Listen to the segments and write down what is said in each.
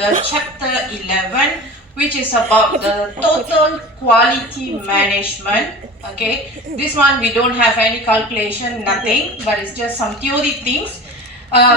the chapter 11, which is about the total quality management. Okay, this one we don't have any calculation, nothing, but it's just some theory things.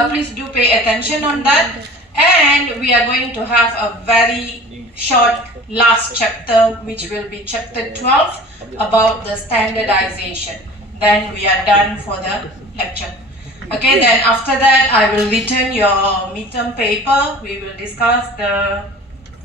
Please do pay attention on that. And we are going to have a very short last chapter, which will be chapter 12, about the standardization. Then we are done for the lecture. Okay, then after that I will return your midterm paper. We will discuss the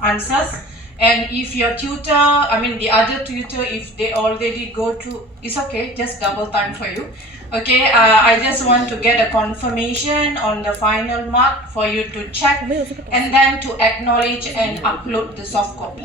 answers. And if your tutor, the other tutor, if they already go to, it's okay, just double time for you. Okay, I just want to get a confirmation on the final mark for you to check and then to acknowledge and upload the soft copy.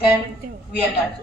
Then we are done.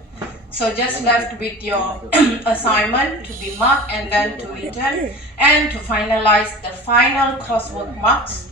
So just left with your assignment to be marked and then to return and to finalize the final coursework marks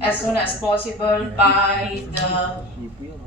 as soon as possible by the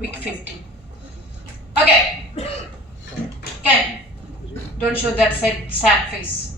week 15. Okay. Ken, don't show that sad face.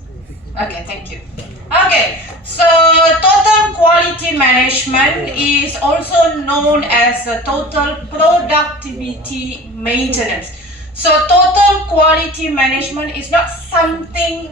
Okay, thank you. Okay, so total quality management is also known as total productivity maintenance. So total quality management is not something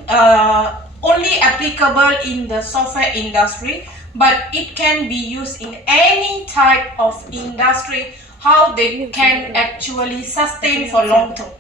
only applicable in the software industry, but it can be used in any type of industry, how they can actually sustain for long term.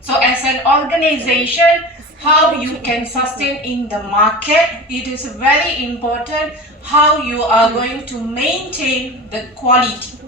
So as an organization, how you can sustain in the market, it is very important how you are going to maintain the quality.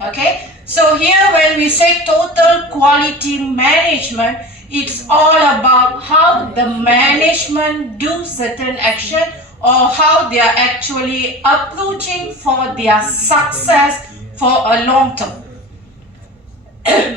Okay, so here when we say total quality management, it's all about how the management do certain action or how they are actually approaching for their success for a long term.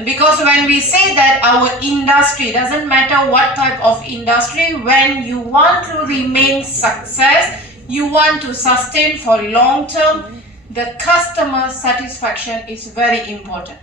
Because when we say that our industry, doesn't matter what type of industry, when you want to remain success, you want to sustain for long term, the customer satisfaction is very important.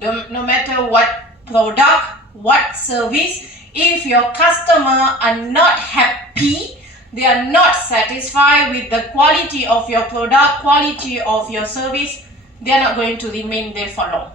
No matter what product, what service, if your customer are not happy, they are not satisfied with the quality of your product, quality of your service, they are not going to remain there for long.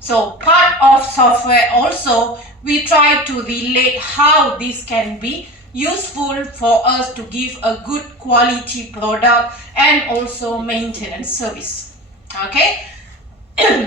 So part of software also, we try to relate how this can be useful for us to give a good quality product and also maintenance service. Okay.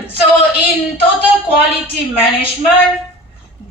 So in total quality management,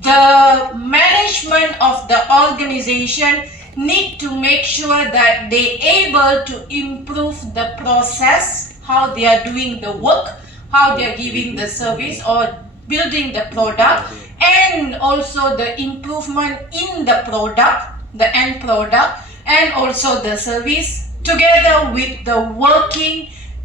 the management of the organization need to make sure that they able to improve the process, how they are doing the work, how they are giving the service or building the product, and also the improvement in the product, the end product, and also the service, together with the working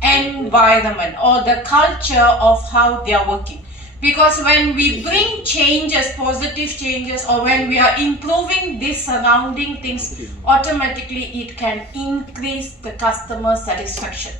environment or the culture of how they are working. Because when we bring changes, positive changes, or when we are improving these surrounding things, automatically it can increase the customer satisfaction.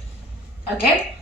Okay.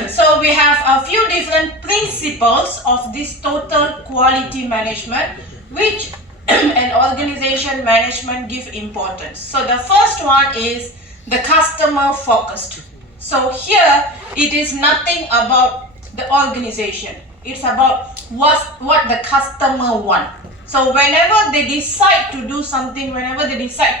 So we have a few different principles of this total quality management, which an organization management give importance. So the first one is the customer focused. So here it is nothing about the organization. It's about what the customer want. So whenever they decide to do something, whenever they decide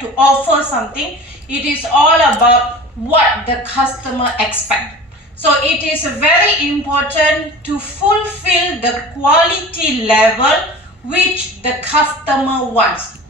to offer something, it is all about what the customer expects. So it is very important to fulfill the quality level which the customer wants.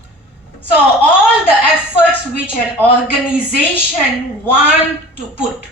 So all the efforts which an organization want to put,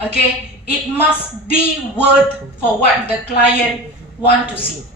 okay, it must be worth for what the client want to see.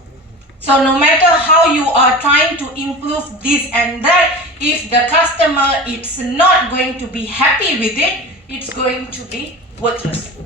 So no matter how you are trying to improve this and that, if the customer is not going to be happy with it, it's going to be worthless.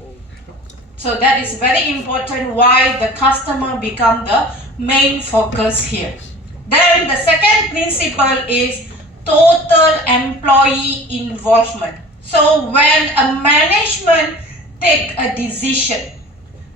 So that is very important why the customer become the main focus here. Then the second principle is total employee involvement. So when a management take a decision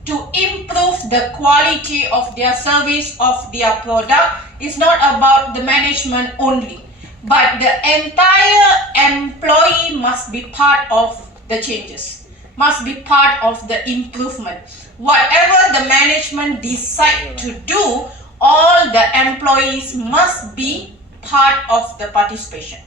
to improve the quality of their service, of their product, it's not about the management only, but the entire employee must be part of the changes. must be part of the improvement. Whatever the management decide to do, all the employees must be part of the participation.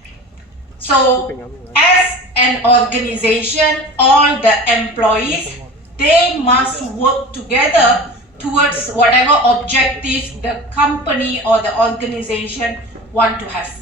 So as an organization, all the employees, they must work together towards whatever objectives the company or the organization want to have.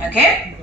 Okay.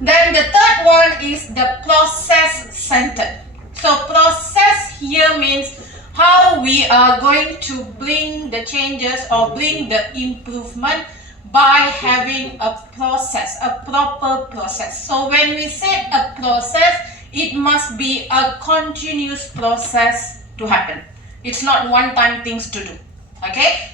Then the third one is the process centered. So process here means how we are going to bring the changes or bring the improvement by having a process, a proper process. So when we say a process, it must be a continuous process to happen. It's not one-time things to do. Okay,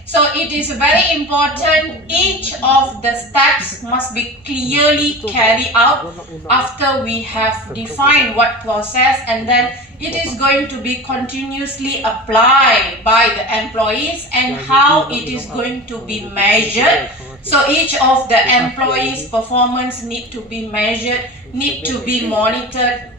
so it is very important. Each of the steps must be clearly carried out after we have defined what process, and then it is going to be continuously applied by the employees and how it is going to be measured. So each of the employees' performance need to be measured, need to be monitored,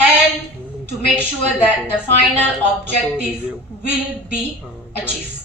and to make sure that the final objective will be achieved.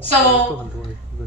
So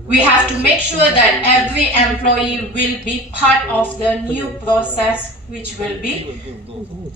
we have to make sure that every employee will be part of the new process which will be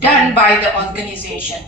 done by the organization.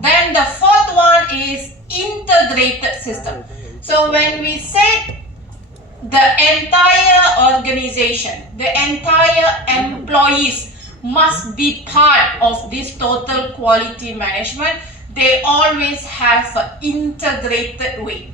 Then the fourth one is integrated system. So when we say the entire organization, the entire employees must be part of this total quality management, they always have an integrated way.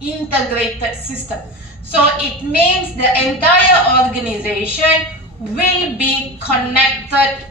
Integrated system. So it means the entire organization will be connected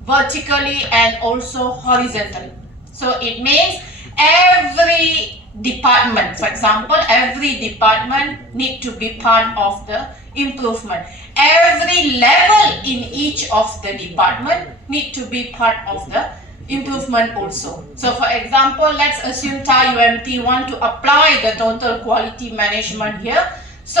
vertically and also horizontally. So it means every department, for example, every department need to be part of the improvement. Every level in each of the department need to be part of the improvement also. So for example, let's assume TAR UMT want to apply the total quality management here. So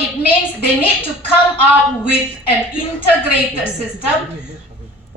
it means they need to come up with an integrated system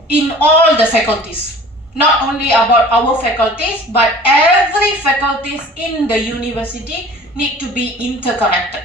in all the faculties. Not only about our faculties, but every faculties in the university need to be interconnected.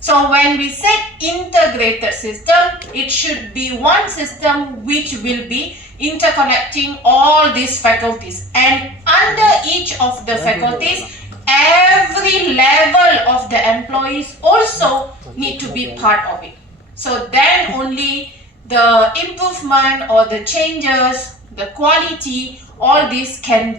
So when we say integrated system, it should be one system which will be interconnecting all these faculties, and under each of the faculties, every level of the employees also need to be part of it. So then only the improvement or the changes, the quality, all this can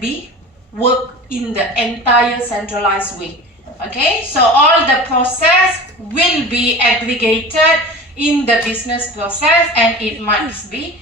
be worked in the entire centralized way. Okay, so all the process will be aggregated in the business process, and it must be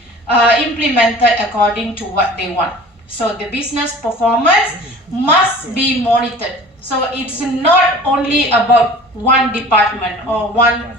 implemented according to what they want. So the business performance must be monitored. So it's not only about one department or one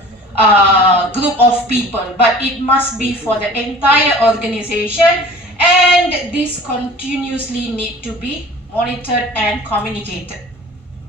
group of people, but it must be for the entire organization, and this continuously need to be monitored and communicated.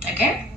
Okay.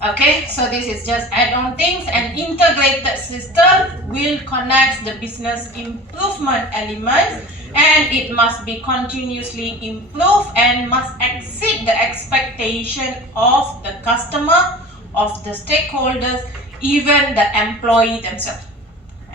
Okay, so this is just add-on things. An integrated system will connect the business improvement elements, and it must be continuously improved and must exceed the expectation of the customer, of the stakeholders, even the employee themselves.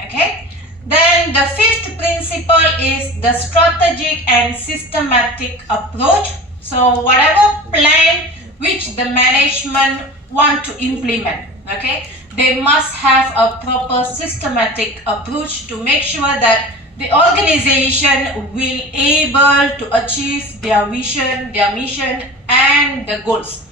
Okay. Then the fifth principle is the strategic and systematic approach. So whatever plan which the management want to implement, okay, they must have a proper systematic approach to make sure that the organization will able to achieve their vision, their mission, and the goals.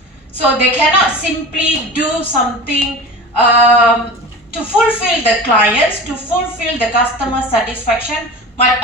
So they cannot simply do something to fulfill the clients, to fulfill the customer satisfaction, but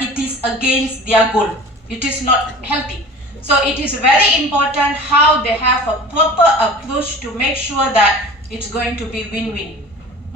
it is against their goal. It is not healthy. So it is very important how they have a proper approach to make sure that it's going to be win-win.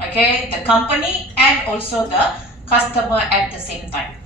Okay, the company and also the customer at the same time.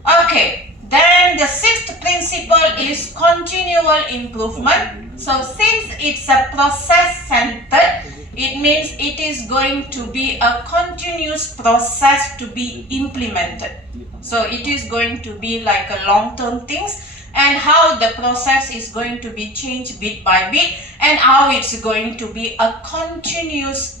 Okay, then the sixth principle is continual improvement. So since it's a process-centered, It means it is going to be a continuous process to be implemented. So it is going to be like a long-term things, and how the process is going to be changed bit by bit, and how it's going to be a continuous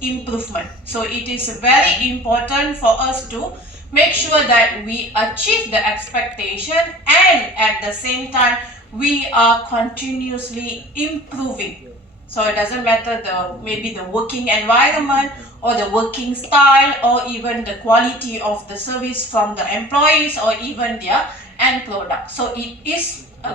improvement. So it is very important for us to make sure that we achieve the expectation, and at the same time we are continuously improving. So it doesn't matter maybe the working environment or the working style or even the quality of the service from the employees or even their end product. So it is a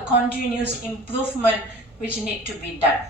continuous improvement which need to be done.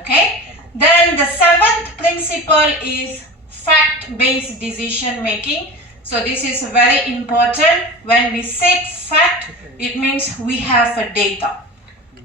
Okay. Then the seventh principle is fact-based decision making. So this is very important. When we say fact, it means we have a data.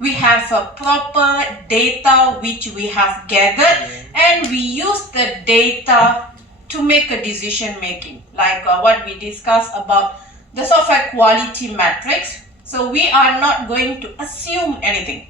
We have a proper data which we have gathered, and we use the data to make a decision making, like what we discussed about the software quality matrix. So we are not going to assume anything.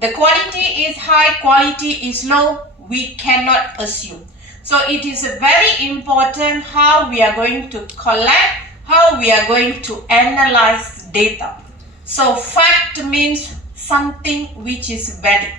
The quality is high, quality is low, we cannot assume. So it is very important how we are going to collect, how we are going to analyze data. So fact means something which is valid,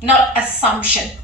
not assumption.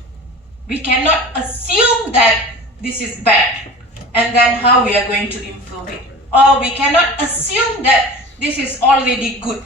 We cannot assume that this is bad and then how we are going to improve it. Or we cannot assume that this is already good,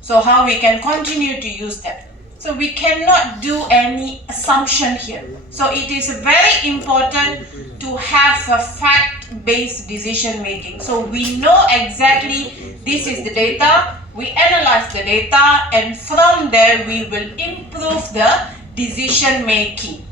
so how we can continue to use that. So we cannot do any assumption here. So it is very important to have a fact-based decision making. So we know exactly this is the data, we analyze the data, and from there we will improve the decision making.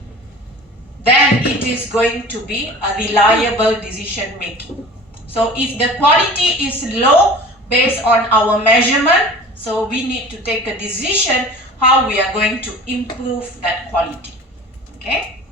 Then it is going to be a reliable decision making. So if the quality is low based on our measurement, so we need to take a decision how we are going to improve that quality. Okay.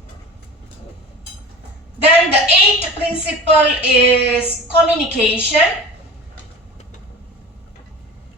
Then the eighth principle is communication.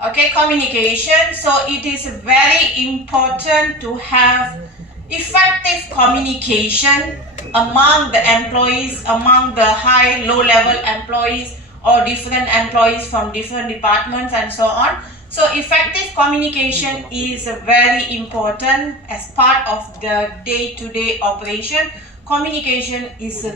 Okay, communication. So it is very important to have effective communication among the employees, among the high, low-level employees or different employees from different departments and so on. So effective communication is very important as part of the day-to-day operation. Communication is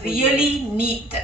really needed.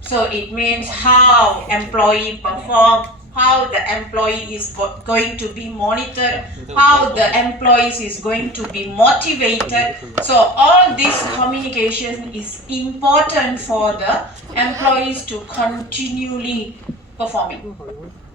So it means how employee perform, how the employee is going to be monitored, how the employees is going to be motivated. So all this communication is important for the employees to continually performing.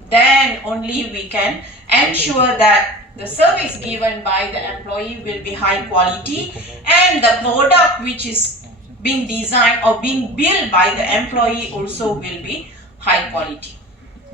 Then only we can ensure that the service given by the employee will be high quality, and the product which is being designed or being built by the employee also will be high quality.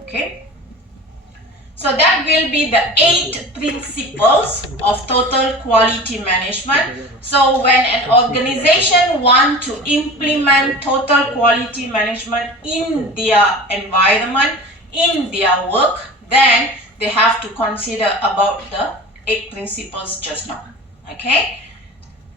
Okay. So that will be the 8 principles of total quality management. So when an organization wants to implement total quality management in their environment, in their work, then they have to consider about the 8 principles just now. Okay.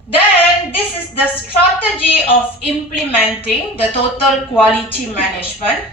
Then this is the strategy of implementing the total quality management.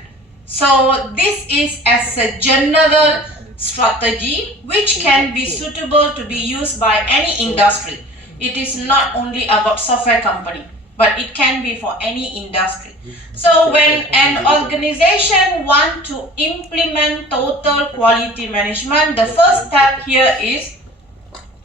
So this is as a general strategy which can be suitable to be used by any industry. It is not only about software company, but it can be for any industry. So when an organization wants to implement total quality management, the first step here is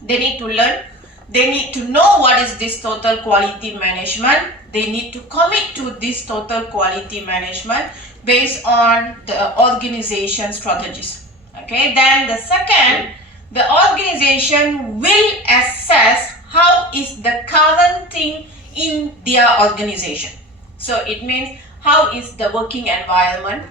they need to learn, they need to know what is this total quality management, they need to commit to this total quality management based on the organization strategies. Okay, then the second, the organization will assess how is the current thing in their organization. So it means how is the working environment,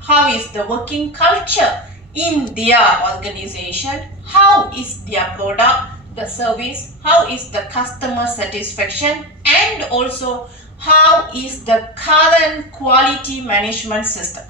how is the working culture in their organization, how is their product, the service, how is the customer satisfaction, and also how is the current quality management system.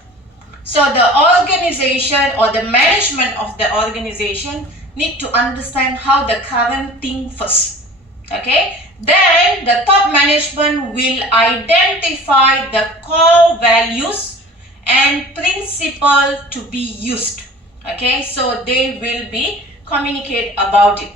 So the organization or the management of the organization need to understand how the current thing first. Okay, then the top management will identify the core values and principle to be used. Okay, so they will be communicate about it.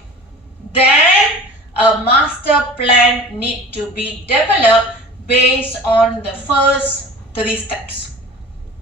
Then a master plan need to be developed based on the first 3 steps.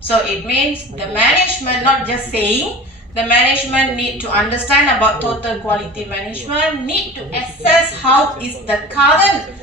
So it means the management not just saying, the management need to understand about total quality management, need to assess how is the current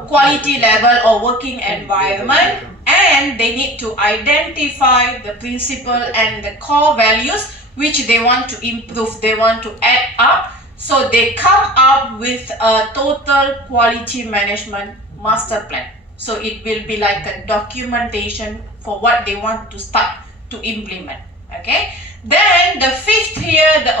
quality level or working environment, and they need to identify the principle and the core values which they want to improve, they want to add up. So they come up with a total quality management master plan. So it will be like a documentation for what they want to start to implement. Okay. Then the 5th year, the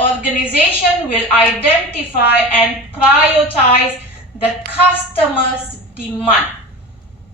organization will identify and prioritize the customer's demand.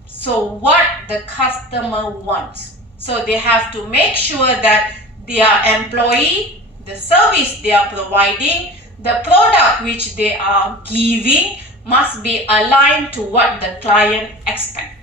So what the customer wants. So they have to make sure that their employee, the service they are providing, the product which they are giving must be aligned to what the client expects.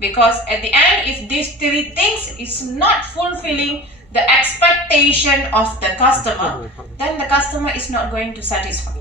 Because at the end, if these 3 things is not fulfilling the expectation of the customer, then the customer is not going to satisfy.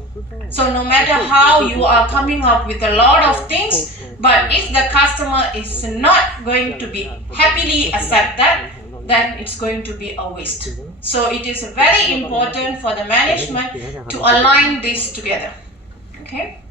So no matter how you are coming up with a lot of things, but if the customer is not going to be happily accept that, then it's going to be a waste. So it is very important for the management to align this together. Okay.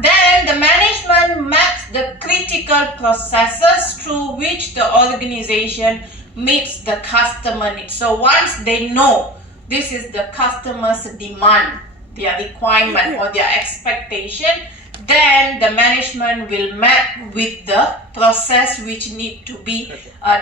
Then the management maps the critical processes through which the organization meets the customer needs. So once they know this is the customer's demand, their requirement or their expectation, then the management will map with the process which need to be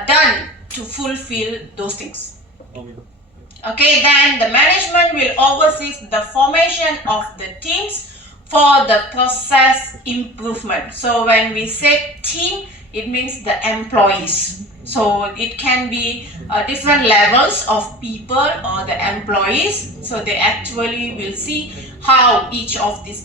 done to fulfill those things. Okay, then the management will oversee the formation of the teams for the process improvement. So when we say team, it means the employees. So it can be different levels of people or the employees. So they actually will see how each of this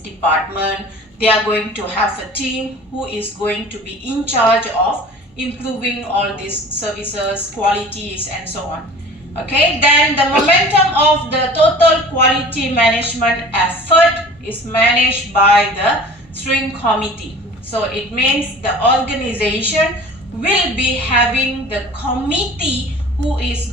department, they are going to have a team who is going to be in charge of improving all these services, qualities and so on. Okay, then the momentum of the total quality management effort is managed by the steering committee. So it means the organization will be having the committee who is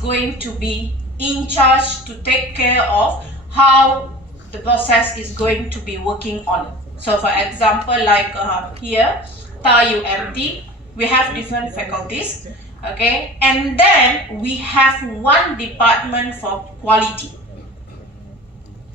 going to be in charge to take care of how the process is going to be working on. So for example, like here, TAUMT, we have different faculties. Okay, and then we have one department for quality.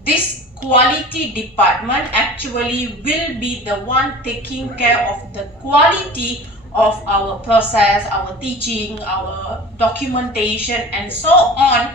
This quality department actually will be the one taking care of the quality of our process, our teaching, our documentation and so on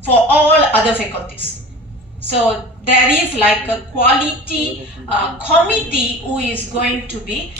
for all other faculties. So there is like a quality committee who is going to be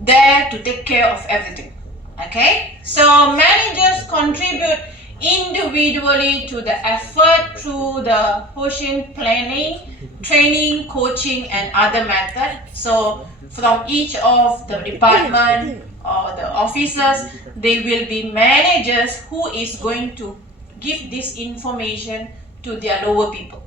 there to take care of everything. Okay, so managers contribute individually to the effort through the portion planning, training, coaching and other methods. So from each of the department or the officers, they will be managers who is going to give this information to their lower people,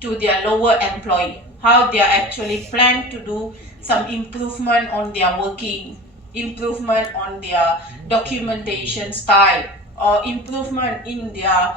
to their lower employee, how they are actually plan to do some improvement on their working, improvement on their documentation style or improvement in their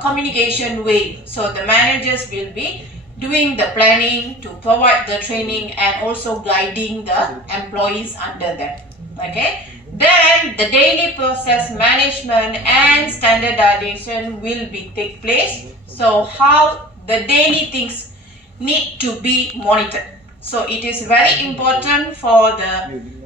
communication way. So the managers will be doing the planning to provide the training and also guiding the employees under them. Okay, then the daily process management and standardization will be take place. So how the daily things need to be monitored. So it is very important for the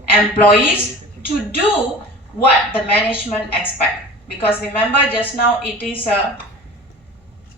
employees to do what the management expect, because remember just now it is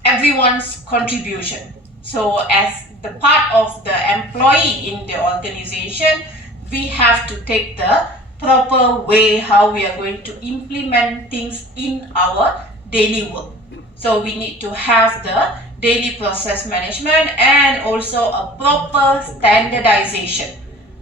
everyone's contribution. So as the part of the employee in the organization, we have to take the proper way how we are going to implement things in our daily work. So we need to have the daily process management, and also a proper standardization.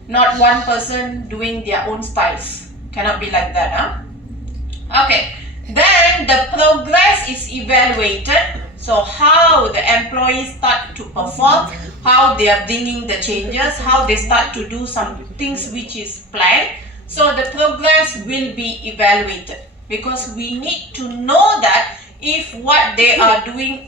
Not one person doing their own styles. Cannot be like that, huh? Okay. Then the progress is evaluated. So how the employees start to perform, how they are bringing the changes, how they start to do some things which is planned. So the progress will be evaluated, because we need to know that if what they are doing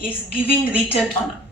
is giving return or not.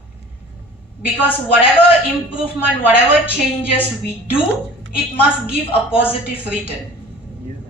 Because whatever improvement, whatever changes we do, it must give a positive return.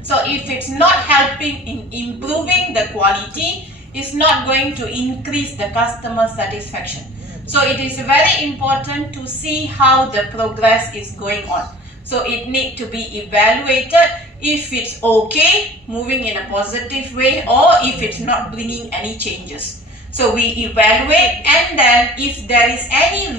So if it's not helping in improving the quality, it's not going to increase the customer satisfaction. So it is very important to see how the progress is going on. So it needs to be evaluated if it's okay, moving in a positive way, or if it's not bringing any changes. So we evaluate, and then if there is any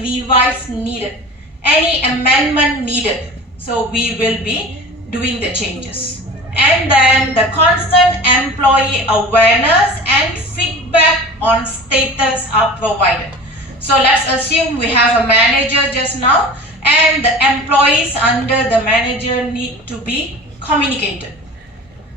revise needed, any amendment needed, so we will be doing the changes. And then the constant employee awareness and feedback on status are provided. So let's assume we have a manager just now, and the employees under the manager need to be communicated.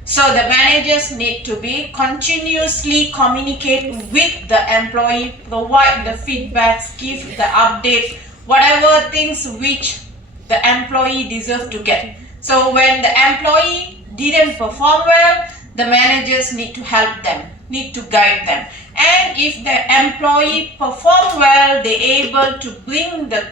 So the managers need to be continuously communicate with the employee, provide the feedbacks, give the updates, whatever things which the employee deserves to get. So when the employee didn't perform well, the managers need to help them, need to guide them. And if the employee perform well, they able to bring the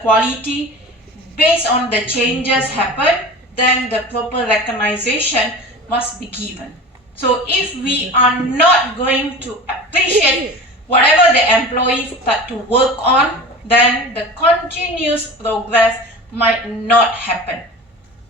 quality based on the changes happen, then the proper recognition must be given. So if we are not going to appreciate whatever the employees start to work on, then the continuous progress might not happen.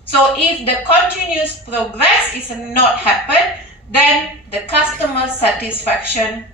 So if the continuous progress is not happen, then the customer satisfaction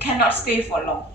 cannot stay for long.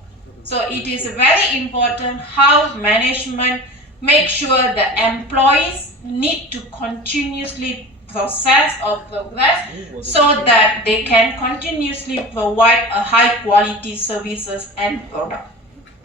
So it is very important how management make sure the employees need to continuously process or progress so that they can continuously provide a high quality services and product.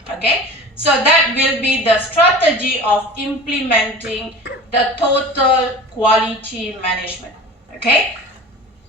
Okay, so that will be the strategy of implementing the total quality management. Okay,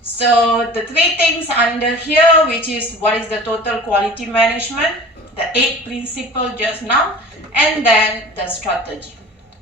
so the three things under here, which is what is the total quality management, the 8 principles just now, and then the strategy.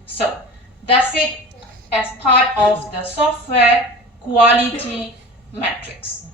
So that's it as part of the software quality matrix.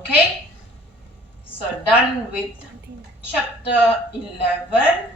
Okay, so done with chapter 11,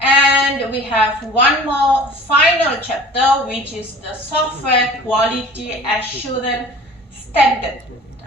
and we have one more final chapter, which is the software quality assurance standard.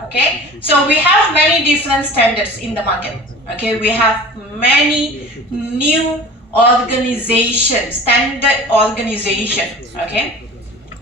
Okay, so we have many different standards in the market. Okay, we have many new organizations, standard organizations. Okay,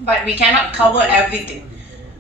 but we cannot cover everything.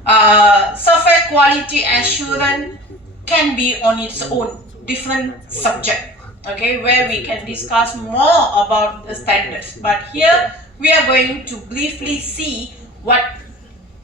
Software quality assurance can be on its own different subject. Okay, where we can discuss more about the standards. But here we are going to briefly see what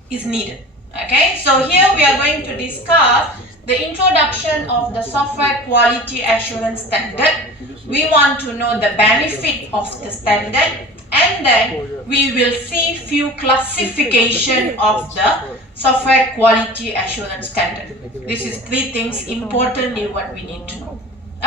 is needed. Okay, so here we are going to discuss the introduction of the software quality assurance standard. We want to know the benefit of the standard, and then we will see few classification of the software quality assurance standard. This is 3 things importantly what we need to know.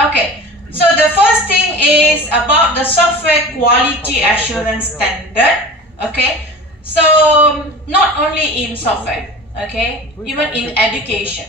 Okay, so the first thing is about the software quality assurance standard. Okay, so not only in software, okay, even in education.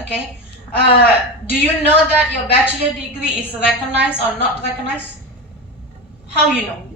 Okay, do you know that your bachelor degree is recognized or not recognized? How you know?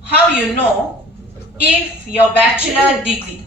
How you know if your bachelor degree,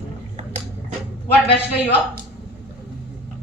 what bachelor you are?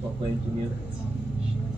Software engineering.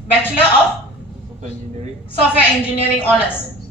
Bachelor of? Software engineering. Software engineering honors.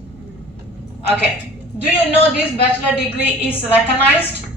Okay, do you know this bachelor degree is recognized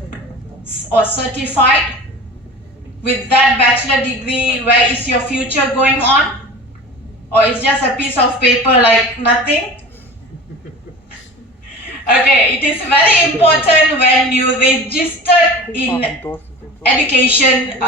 or certified? With that bachelor degree, where is your future going on? Or it's just a piece of paper like nothing? Okay, it is very important when you register in education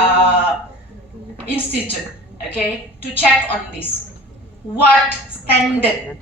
institute. okay, to check on this. What standard,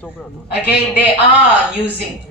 okay, they are using.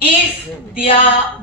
If their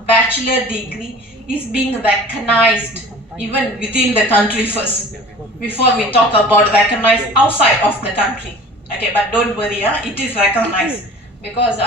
bachelor degree is being recognized even within the country first, before we talk about recognized outside of the country. Okay, but don't worry, it is recognized because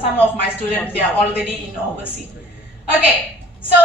some of my students, they are already in overseas. Okay, so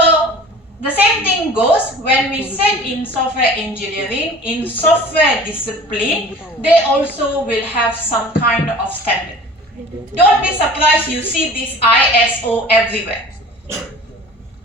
the same thing goes when we sit in software engineering, in software discipline, they also will have some kind of standard. Don't be surprised you see this ISO everywhere.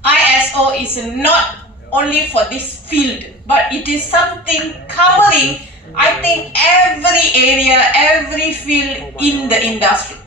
ISO is not only for this field, but it is something covering, I think, every area, every field in the industry.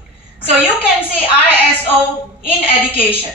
So you can see ISO in education.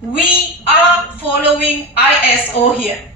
We are following ISO here.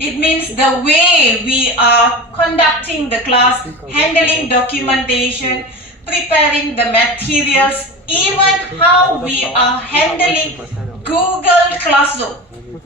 It means the way we are conducting the class, handling documentation, preparing the materials, even how we are handling Google Classroom.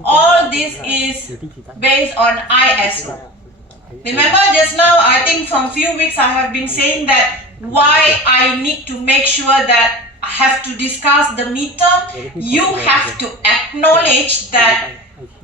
All this is based on ISO. Remember just now, I think from few weeks I have been saying that why I need to make sure that I have to discuss the midterm. You have to acknowledge that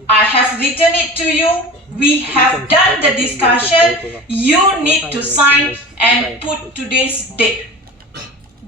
I have written it to you. We have done the discussion. You need to sign and put today's date.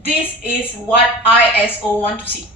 This is what ISO want to see.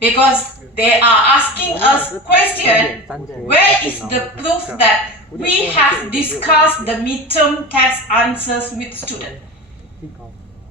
Because they are asking us question, where is the proof that we have discussed the midterm test answers with students?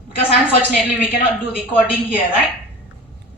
Because unfortunately we cannot do recording here, right?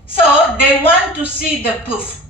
So they want to see the proof.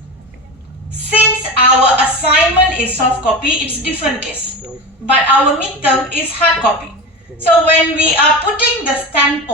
Since our assignment is soft copy, it's different case. But our midterm is hard copy. So when we are putting the stamp,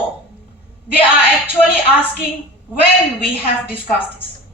they are actually asking when we have discussed this.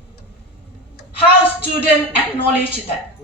How students acknowledge that.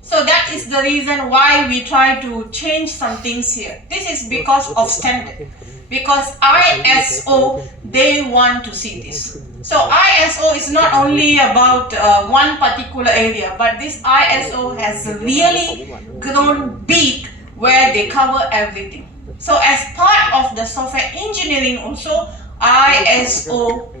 So that is the reason why we try to change some things here. This is because of standard. Because ISO, they want to see this. So ISO is not only about one particular area, but this ISO has really grown big where they cover everything. So as part of the software engineering also, ISO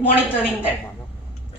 monitoring them.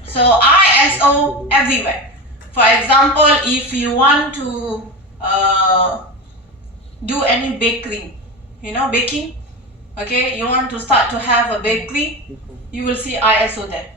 So ISO everywhere. For example, if you want to do any bakery, baking, okay, you want to start to have a bakery, you will see ISO there.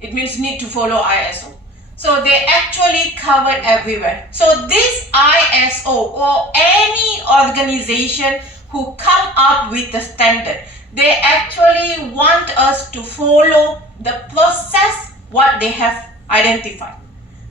It means need to follow ISO. So they actually covered everywhere. So this ISO or any organization who come up with the standard, they actually want us to follow the process what they have identified.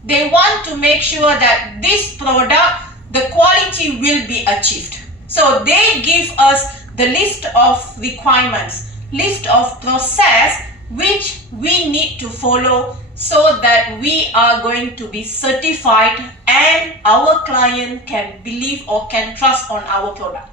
They want to make sure that this product, the quality will be achieved. So they give us the list of requirements, list of process which we need to follow so that we are going to be certified and our client can believe or can trust on our product.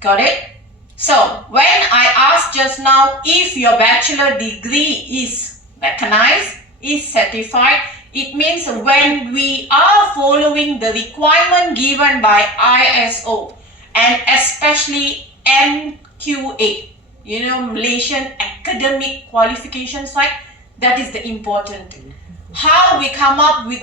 Got it? So when I asked just now if your bachelor degree is recognized, is certified, it means when we are following the requirement given by ISO and especially MQA, Malaysian Academic Qualification Site, that is the important thing. How we come up with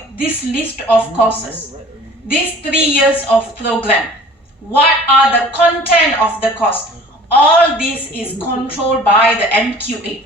this list of courses, these 3 years of program, what are the content of the course, all this is controlled by the MQA.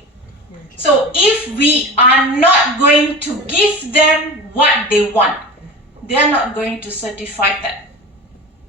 So if we are not going to give them what they want, they are not going to certify that.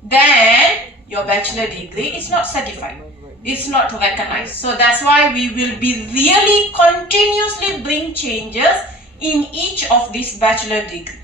Then your bachelor degree is not certified. It's not recognized. So that's why we will be really continuously bring changes in each of these bachelor degree.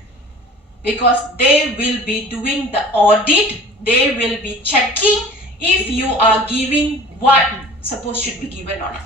Because they will be doing the audit, they will be checking if you are giving what supposed should be given or not.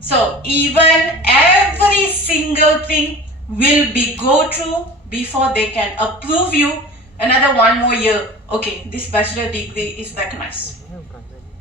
So even every single thing will be go through before they can approve you another 1 more year. Okay, this bachelor degree is recognized.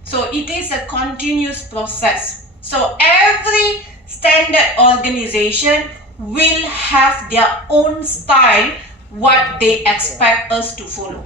So it is a continuous process. So every standard organization will have their own style, what they expect us to follow.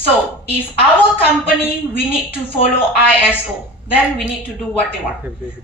So if our company, we need to follow ISO, then we need to do what they want.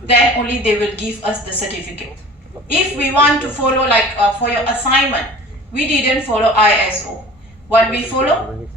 Then only they will give us the certificate. If we want to follow, like for your assignment, we didn't follow ISO. What we follow?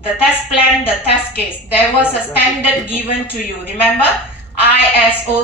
The test plan, the test case. There was a standard given to you. Remember? ISO/IEC.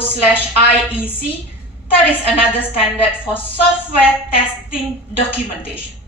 That is another standard for software testing documentation.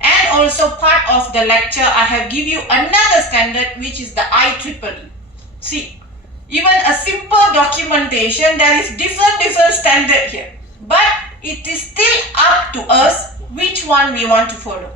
And also part of the lecture, I have give you another standard, which is the IEEE. See, even a simple documentation, there is different standard here. But it is still up to us which one we want to follow.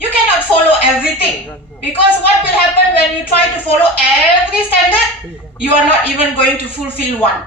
You cannot follow everything, because what will happen when you try to follow every standard? You are not even going to fulfill one.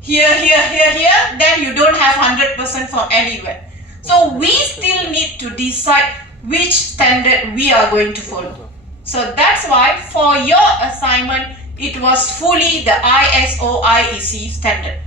Here, then you don't have 100% from anywhere. So we still need to decide which standard we are going to follow. So that's why for your assignment, it was fully the ISO IEC standard.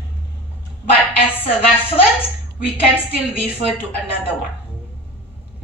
But as a reference, we can still refer to another one.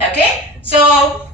Okay, so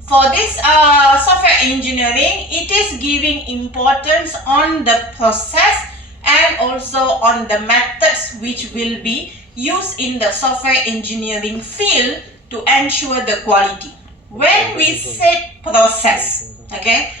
for this software engineering, it is giving importance on the process and also on the methods which will be used in the software engineering field to ensure the quality. When we say process, okay,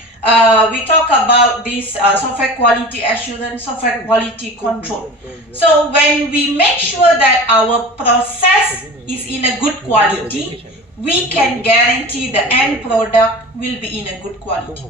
we talk about this software quality assurance, software quality control. So when we make sure that our process is in a good quality, we can guarantee the end product will be in a good quality.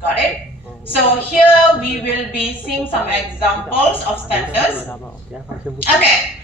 Got it? So here we will be seeing some examples of standards. Okay.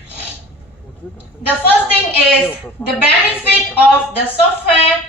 The first thing is the benefit of the software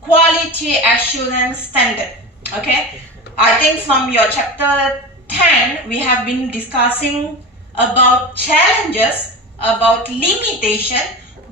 quality assurance standard. Okay. I think from your chapter 10, we have been discussing about challenges, about limitation,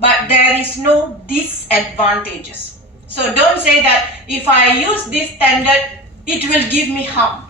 but there is no disadvantages. So don't say that if I use this standard, it will give me harm.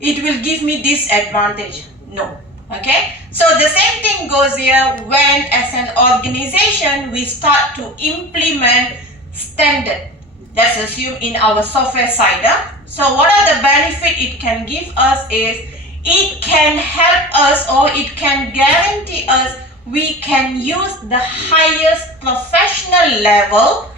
It will give me disadvantage. No. Okay. So the same thing goes here when as an organization we start to implement standard. Let's assume in our software side. So what are the benefit it can give us is it can help us, or it can guarantee us we can use the highest professional level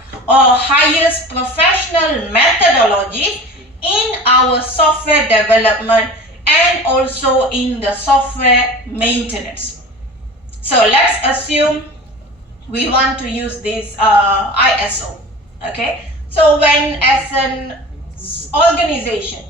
or highest professional methodology in our software development and also in the software maintenance. So let's assume we want to use this ISO. Okay, so when as an organization,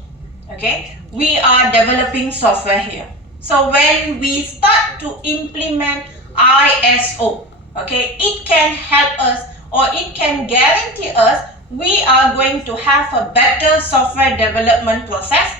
okay, we are developing software here. So when we start to implement ISO, okay, it can help us, or it can guarantee us we are going to have a better software development process,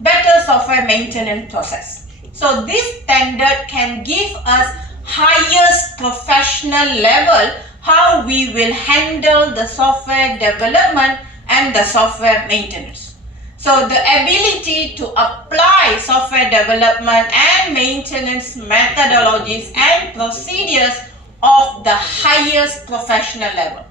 better software maintenance process. So this standard can give us highest professional level how we will handle the software development and the software maintenance. So the ability to apply software development and maintenance methodologies and procedures of the highest professional level.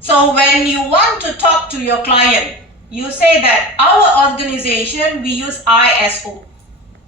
So when you want to talk to your client, you say that our organization, we use ISO.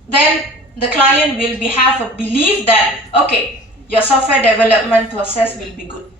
Then the client will have a belief that, okay, your software development process will be good.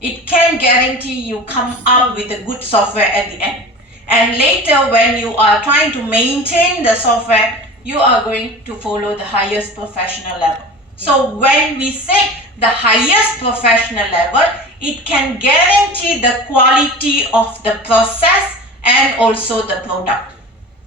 It can guarantee you come out with a good software at the end. And later when you are trying to maintain the software, you are going to follow the highest professional level. So when we say the highest professional level, it can guarantee the quality of the process and also the product.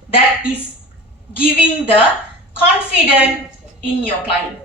That is giving the confidence in your client.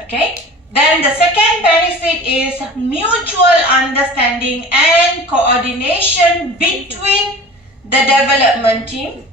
Okay. Then the second benefit is mutual understanding and coordination between the development team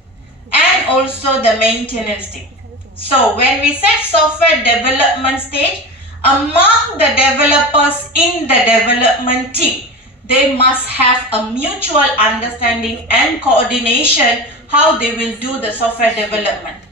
and also the maintenance team. So when we say software development stage, among the developers in the development team, they must have a mutual understanding and coordination how they will do the software development.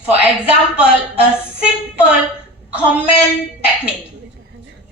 For example, a simple comment technique.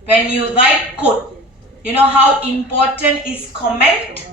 When you write code, You know how important is comment?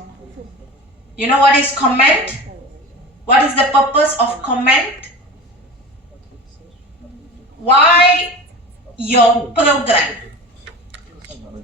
You know what is comment? What is the purpose of comment? Why your program,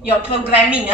your programming,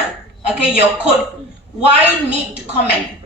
okay, your code, why need comment?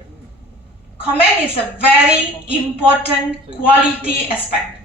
Comment is a very important quality aspect.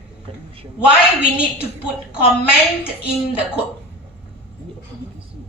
Why we need to put comment in the code?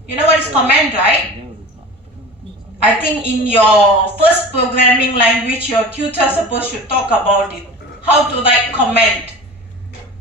You know what is comment, right? I think in your first programming language, your tutor supposed to talk about it. How to write comment.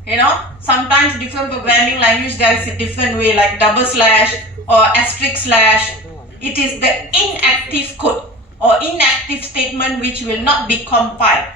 You know, sometimes different programming language there is a different way, like double slash or asterisk slash. It is the inactive code or inactive statement which will not be compiled.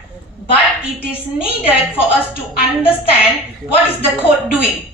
But it is needed for us to understand what is the code doing.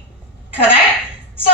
Correct? So,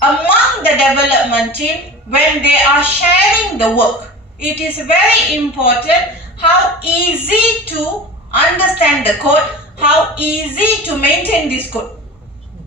among the development team, when they are sharing the work, it is very important how easy to understand the code, how easy to maintain this code.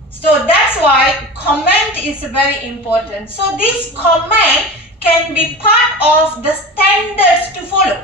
So that's why comment is very important. So this comment can be part of the standards to follow.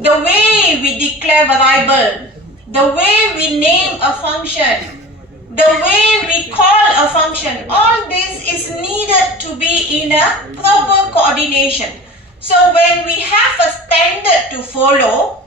The way we declare variable, the way we name a function, the way we call a function, all this is needed to be in a proper coordination. So when we have a standard to follow,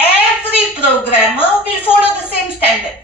every programmer will follow the same standard.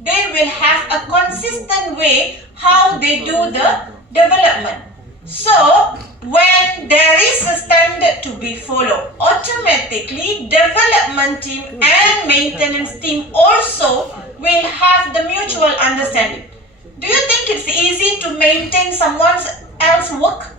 They will have a consistent way how they do the development. So when there is a standard to be followed, automatically development team and maintenance team also will have the mutual understanding. Do you think it's easy to maintain someone else's work?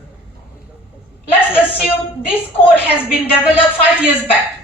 Let's assume this code has been developed 5 years back.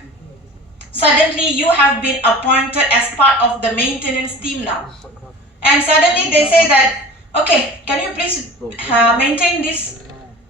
Suddenly you have been appointed as part of the maintenance team now. And suddenly they say that, okay, can you please maintain this?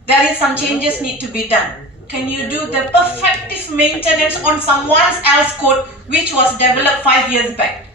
There is some changes need to be done. Can you do the perfective maintenance on someone else's code which was developed 5 years back?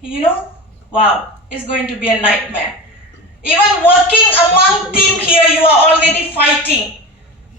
You know, wow, it's going to be a nightmare. Even working among team here, you are already fighting.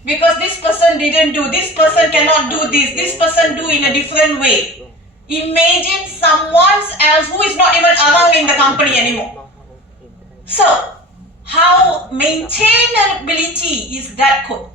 Because this person didn't do, this person cannot do this person do in a different way. Imagine someone else who is not even around in the company anymore. So, how maintainability is that code?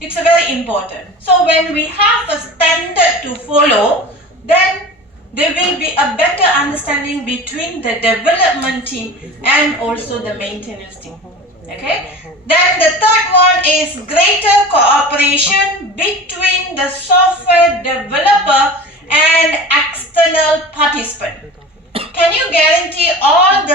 It's very important. So when we have a standard to follow, then there will be a better understanding between the development team and also the maintenance team. Okay? Then the third one is greater cooperation between the software developer and external participant. Can you guarantee all the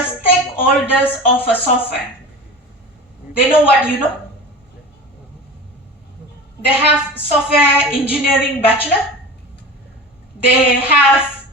stakeholders of a software? They know what you know? They have software engineering bachelor. They have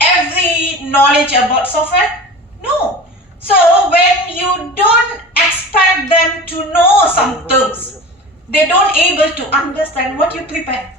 every knowledge about software? No. So when you don't expect them to know some terms, they don't able to understand what you prepare.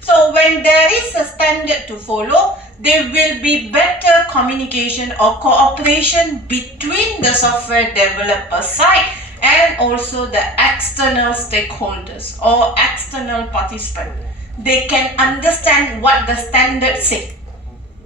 So when there is a standard to follow, there will be better communication or cooperation between the software developer side and also the external stakeholders or external participants. They can understand what the standard say.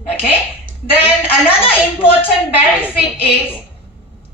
Okay? Then another important benefit is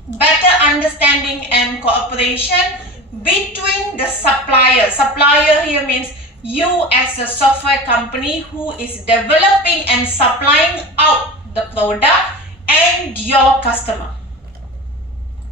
better understanding and cooperation between the supplier. Supplier here means you as a software company who is developing and supplying out the product and your customer.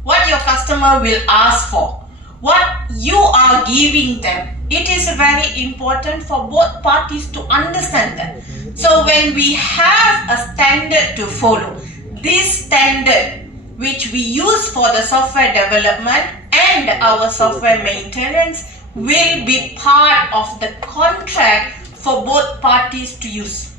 What your customer will ask for, what you are giving them. It is very important for both parties to understand that. So when we have a standard to follow, this standard which we use for the software development and our software maintenance will be part of the contract for both parties to use.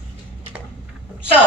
So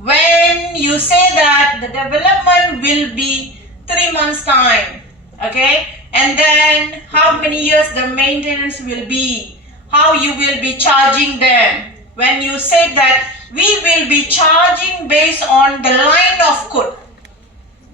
when you say that the development will be 3 months time, okay, and then how many years the maintenance will be, how you will be charging them. When you say that we will be charging based on the line of code,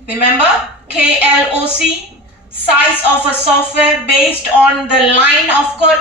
remember KLOC, size of a software based on the line of code?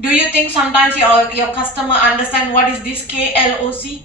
Do you think sometimes your customer understand what is this KLOC?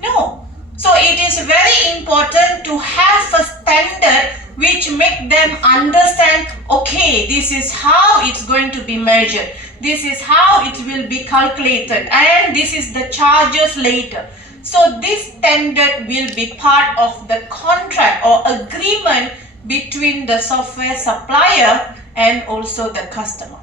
No. So it is very important to have a standard which make them understand, okay, this is how it's going to be measured. This is how it will be calculated, and this is the charges later. So this standard will be part of the contract or agreement between the software supplier and also the customer.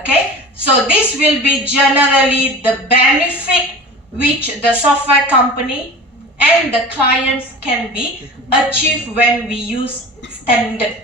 Okay, so this will be generally the benefit which the software company and the clients can be achieved when we use standard.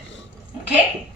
Okay.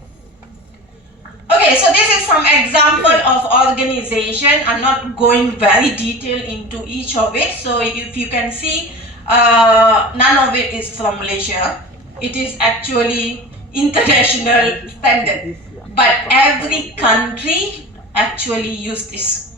Okay, so this is some example of organization. I'm not going very detailed into each of it. So if you can see, none of it is from Malaysia. It is actually international standard. But every country actually use this.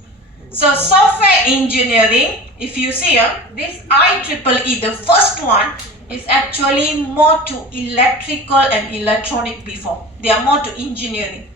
So software engineering, if you see this IEEE, the first one is actually more to electrical and electronic before. They are more to engineering.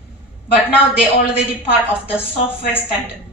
But now they already part of the software standard.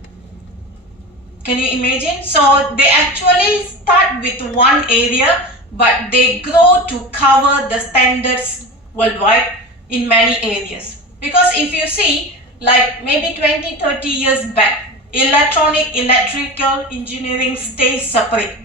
Can you imagine? So they actually start with one area, but they grow to cover the standards worldwide in many areas. Because if you see, like maybe 20-30 years back, electrical engineering stays separate.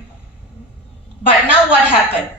But now what happened?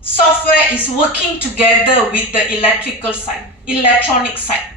Software is working together with the electrical side, electronic side.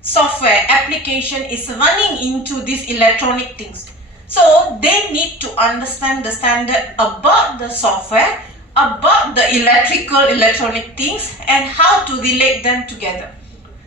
Software application is running into these electronic things. So they need to understand the standard about the software, about the electronic things, and how to relate them together.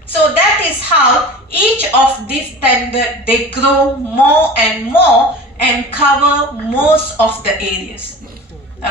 So that is how each of these standards, they grow more and more and cover most of the areas.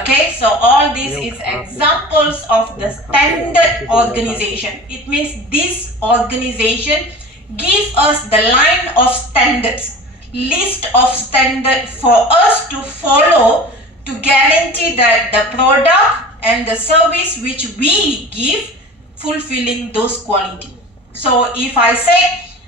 Okay, so all this is examples of the standard organization. It means this organization give us the line of standards, list of standards for us to follow to guarantee that the product and the service which we give fulfilling those quality. So if I say,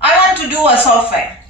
I want to do a software,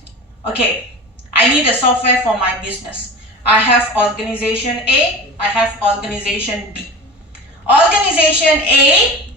okay, I need a software for my business. I have organization A, I have organization B. Organization A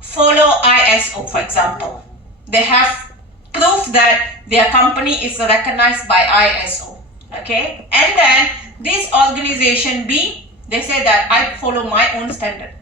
follow ISO, for example. They have proof that their company is recognized by ISO, okay? And then this organization B, they say that I follow my own standard.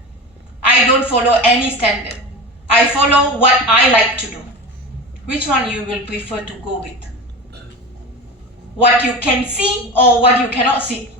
I don't follow any standard. I follow what I like to do. Which one you will prefer to go with? What you can see or what you cannot see?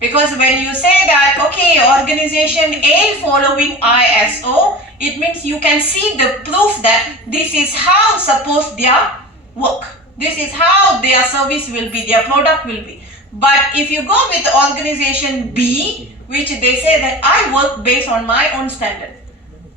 Because when you say that, okay, organization A following ISO, it means you can see the proof that this is how suppose their work. This is how their service will be, their product will be. But if you go with the organization B, which they say that I work based on my own standard.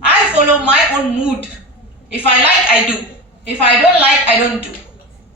I follow my own mood. If I like, I do. If I don't like, I don't do.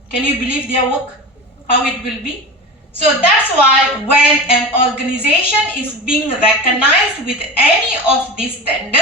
Can you believe their work? How it will be? So that's why when an organization is being recognized with any of these standards,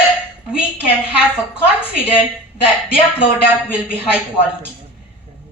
we can have a confidence that their product will be high quality.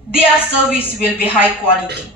Their service will be high quality.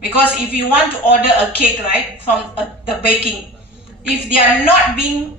Because if you want to order a cake, right, from the baking, if they are not being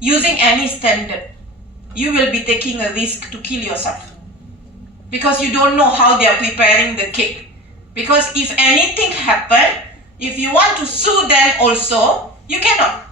using any standard, you will be taking a risk to kill yourself. Because you don't know how they are preparing the cake. Because if anything happen, if you want to sue them also, you cannot.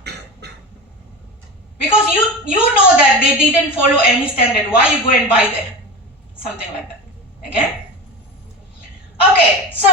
Because you know that they didn't follow any standard. Why you go and buy them? Something like that. Okay? Okay, so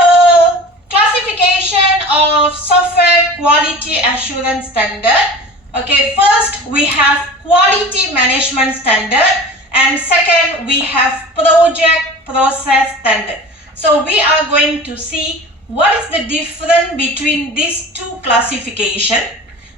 classification of software quality assurance standard. Okay, first we have quality management standard, and second we have project process standard. So we are going to see what is the difference between these two classification.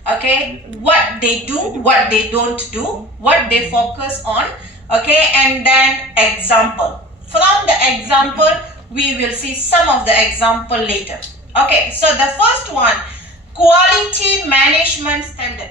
Okay, what they do, what they don't do, what they focus on. Okay, and then example. From the example, we will see some of the example later. Okay, so the first one, quality management standard.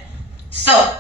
So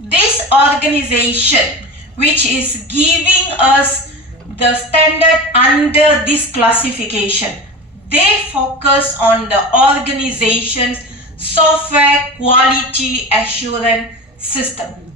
this organization which is giving us the standard under this classification. They focus on the organization's software quality assurance system.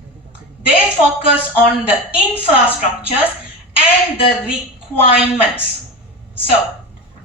They focus on the infrastructures and the requirements. So,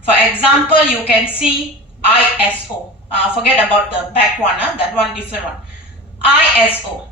for example, you can see ISO. Forget about the back one, that one different one. ISO.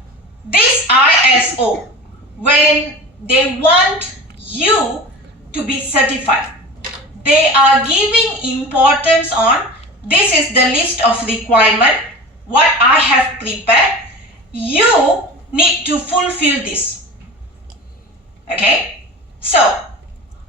This ISO, when they want you to be certified, they are giving importance on this is the list of requirement what I have prepared. You need to fulfill this. Okay, so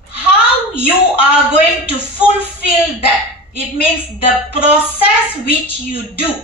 how you are going to fulfill that? It means the process which you do,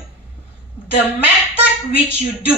the method which you do,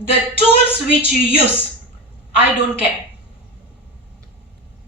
the tools which you use. I don't care.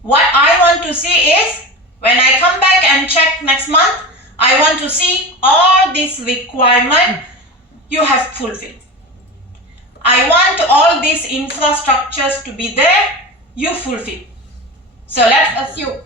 What I want to see is when I come back and check next month, I want to see all these requirements you have fulfilled. I want all these infrastructures to be there, you fulfill. So let's assume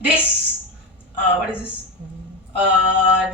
this, what is this?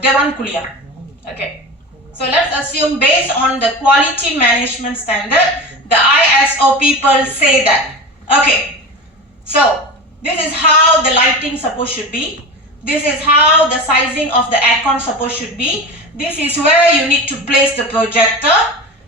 Dewan Kuliah. Okay. So let's assume based on the quality management standard, the ISO people say that. Okay. So this is how the lighting suppose should be. This is how the sizing of the aircon suppose should be. This is where you need to place the projector.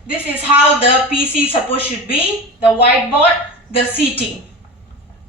This is how the PC suppose should be, the whiteboard, the seating.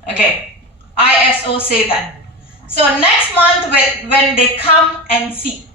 Okay, ISO say that. So next month when they come and see,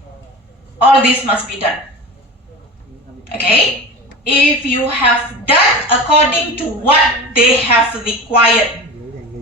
all this must be done. Okay, if you have done according to what they have required,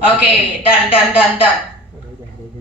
okay, done.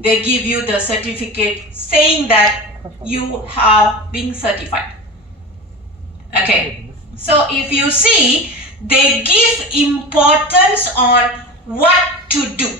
They give you the certificate saying that you have been certified. Okay, so if you see, they give importance on what to do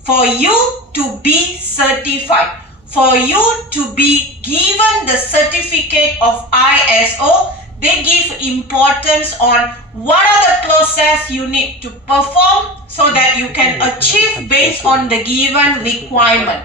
for you to be certified, for you to be given the certificate of ISO. They give importance on what are the process you need to perform so that you can achieve based on the given requirement.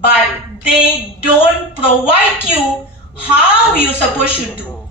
But they don't provide you how you supposed to do.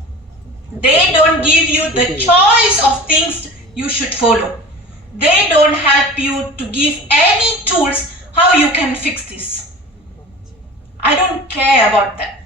They don't give you the choice of things you should follow. They don't help you to give any tools how you can fix this. I don't care about that.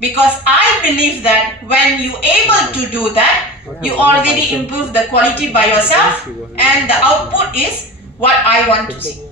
Because I believe that when you able to do that, you already improve the quality by yourself and the output is what I want to see.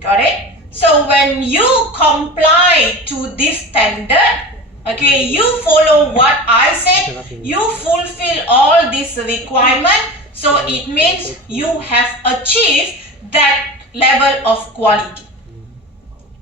Got it? So when you comply to this standard, okay, you follow what I said, you fulfill all this requirement, so it means you have achieved that level of quality.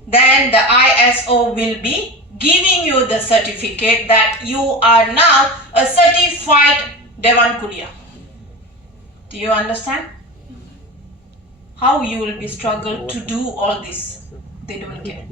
Then the ISO will be giving you the certificate that you are now a certified Dewan Kuliah. Do you understand? How you will be struggle to do all this? They don't care.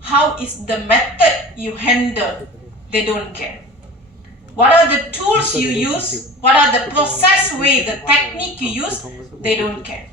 How is the method you handle? They don't care. What are the tools you use? What are the process way, the technique you use? They don't care.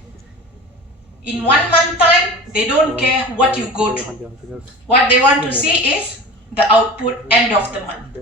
In 1 month time, they don't care what you go through. What they want to see is the output end of the month.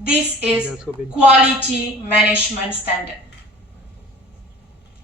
This is quality management standard.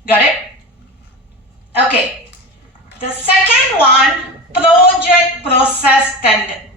Got it? Okay. The second one, project process standard.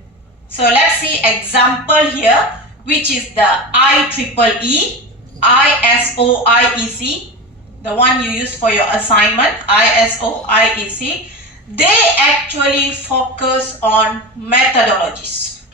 So let's see example here, which is the IEEE, ISO, IEC. The one you use for your assignment, ISO, IEC, they actually focus on methodologies.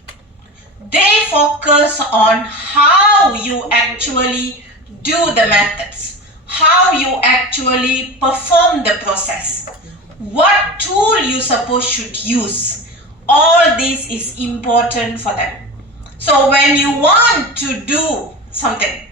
They focus on how you actually do the methods, how you actually perform the process, what tool you suppose should use. All this is important for them. So when you want to do something,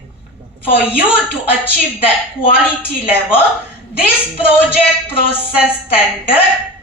for you to achieve that quality level, this project process standard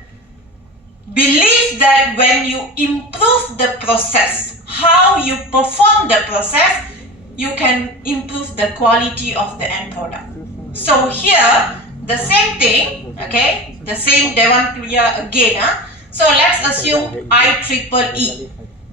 believes that when you improve the process, how you perform the process, you can improve the quality of the end product. So here, the same thing, okay, the same Dewan Kuliah again. So let's assume IEEE.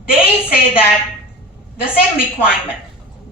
They say that the same requirement,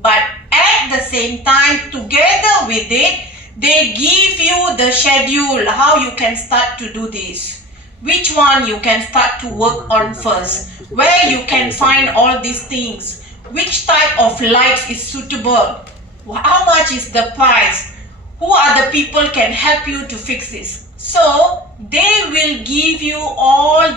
but at the same time, together with it, they give you the schedule, how you can start to do this, which one you can start to work on first, where you can find all these things, which type of lights is suitable, how much is the price, who are the people can help you to fix this. So they will give you all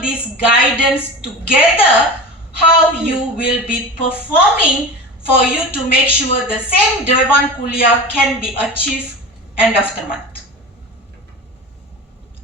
this guidance together, how you will be performing for you to make sure the same Dewan Kuliah can be achieved end of the month.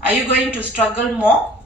Are you going to struggle more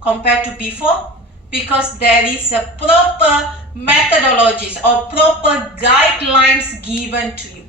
compared to before? Because there is a proper methodologies or proper guidelines given to you.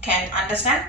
Can understand?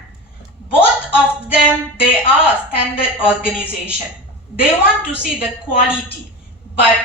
Both of them, they are standard organization. They want to see the quality, but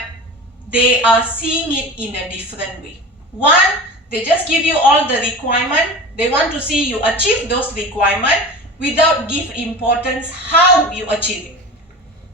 they are seeing it in a different way. One, they just give you all the requirement. They want to see you achieve those requirements without give importance how you achieve it.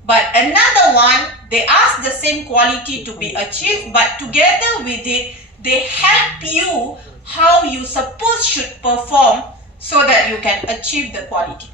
But another one, they ask the same quality to be achieved, but together with it, they help you how you suppose should perform so that you can achieve the quality.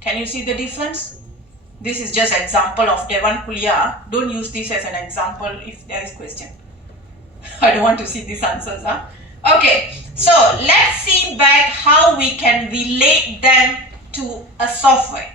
Can you see the difference? This is just example of Dewan Kuliah. Don't use this as an example if there is question. I don't want to see these answers. Okay, so let's see back how we can relate them to a software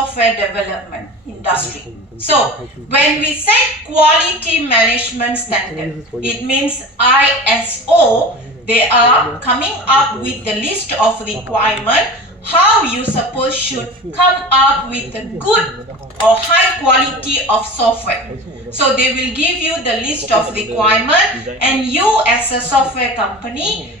development industry. So when we say quality management standard, it means ISO, they are coming up with the list of requirements how you suppose should come up with a good or high quality of software. So they will give you the list of requirements, and you as a software company,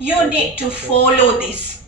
you need to follow this.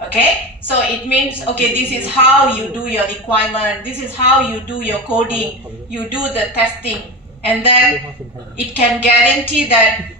Okay, so it means, okay, this is how you do your requirement, this is how you do your coding, you do the testing, and then it can guarantee that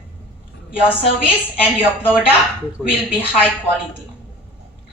your service and your product will be high quality.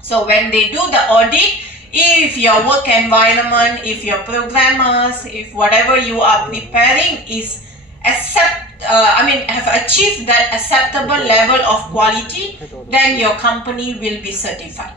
So when they do the audit, if your work environment, if your programmers, if whatever you are preparing is have achieved that acceptable level of quality, then your company will be certified.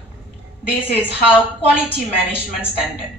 This is how quality management standard.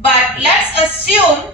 But let's assume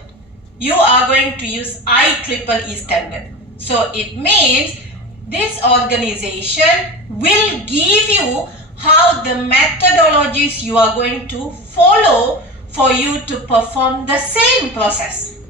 you are going to use IEEE standard. So it means this organization will give you how the methodologies you are going to follow for you to perform the same process.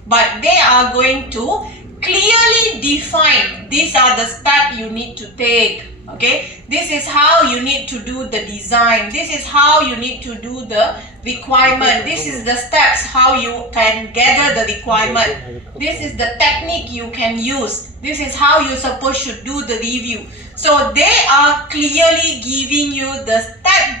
But they are going to clearly define, these are the steps you need to take. Okay, this is how you need to do the design, this is how you need to do the requirement, this is the steps how you can gather the requirement, this is the technique you can use, this is how you suppose should do the review. So they are clearly giving you the step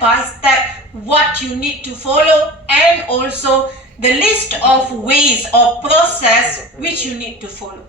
by step what you need to follow, and also the list of ways or process which you need to follow.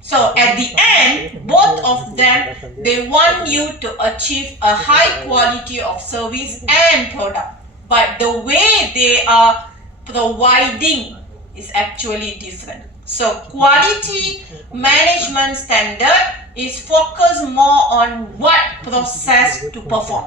So at the end, both of them, they want you to achieve a high quality of service and product. But the way they are providing is actually different. So quality management standard is focused more on what process to perform,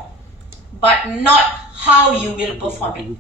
but not how you will perform it.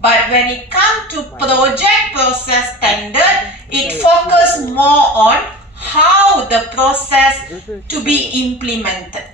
But when it comes to project process standard, it focuses more on how the process to be implemented.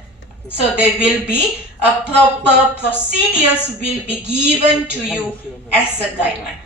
So there will be a proper procedures will be given to you as a guideline.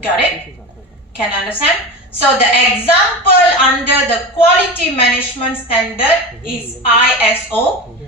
Got it? Can understand? So the example under the quality management standard is ISO.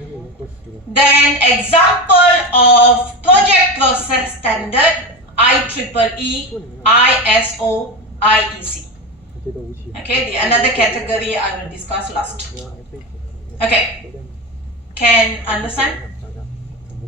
Then example of project process standard IEEE, ISO, IEC. Okay, the another category I will discuss last. Okay, can understand?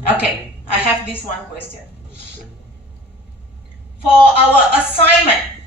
Okay, I have this one question. for our assignment,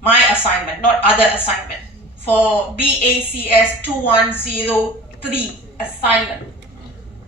my assignment, not other assignment, for BACS 2103 assignment,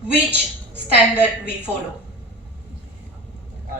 which standard we follow?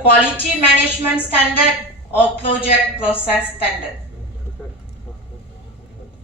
Quality management standard or project process standard?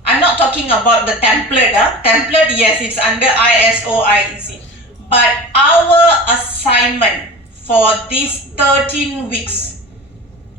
I'm not talking about the template. Template, yes, it's under ISO, IEC. But our assignment for these 13 weeks,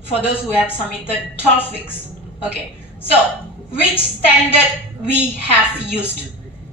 for those who have submitted 12 weeks, okay. So, which standard we have used?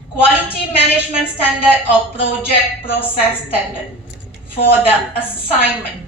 Quality management standard or project process standard for the assignment?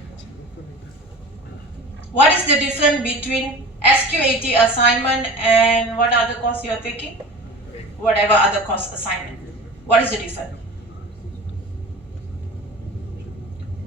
What is the difference between SQAT assignment and what other course you are taking? Whatever other course assignment. What is the difference?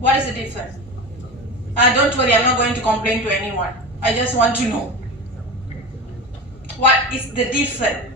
What is the difference? Don't worry, I'm not going to complain to anyone. I just want to know. What is the difference?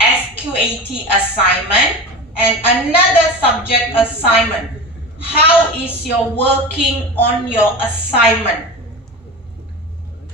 SQAT assignment and another subject assignment. How is your working on your assignment?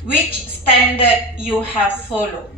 Which standard you have followed?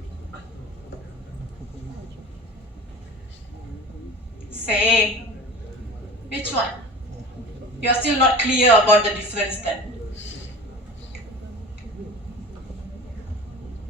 Say, which one? You are still not clear about the difference then.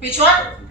Which one?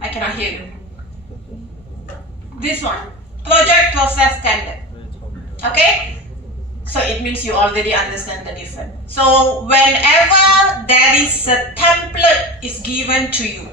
I cannot hear you. This one, project process standard. Okay? So it means you already understand the difference. So whenever there is a template is given to you,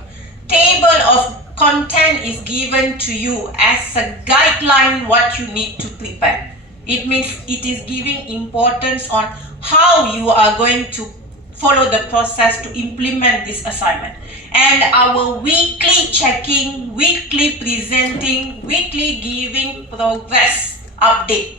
table of content is given to you as a guideline what you need to prepare. It means it is giving importance on how you are going to follow the process to implement this assignment. And our weekly checking, weekly presenting, weekly giving progress update.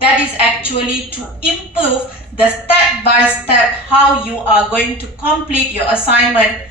That is actually to improve the step-by-step how you are going to complete your assignment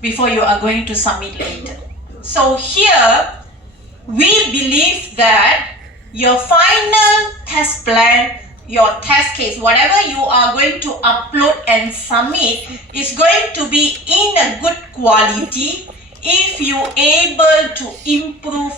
before you are going to submit later. So here, we believe that your final test plan, your test case, whatever you are going to upload and submit is going to be in a good quality if you are able to improve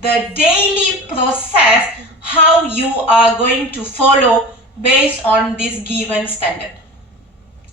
the daily process how you are going to follow based on this given standard.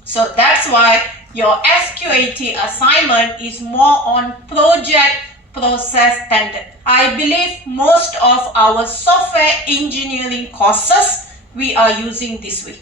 So that's why your SQAT assignment is more on project process standard. I believe most of our software engineering courses we are using this way.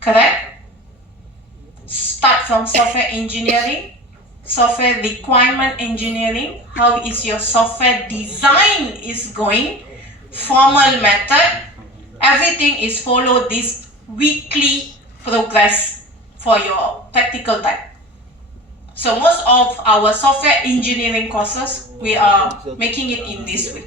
Correct? Start from software engineering, software requirement engineering, how is your software design is going, formal method, everything is follow this weekly progress for your practical type. So most of our software engineering courses, we are making it in this way.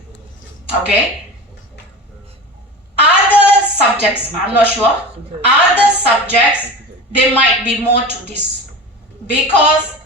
Okay? Other subjects, I'm not sure. Other subjects, there might be more to this. Because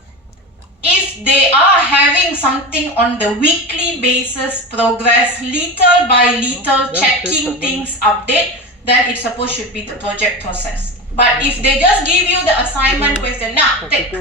if they are having something on the weekly basis, progress, little by little, checking things, update, then it supposed should be the project process. But if they just give you the assignment question, now take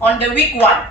on the week 1,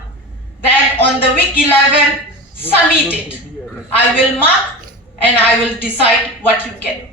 then on the week 11, submit it. I will mark and I will decide what you get.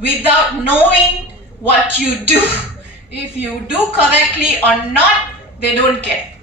Without knowing what you do, if you do correctly or not, they don't care.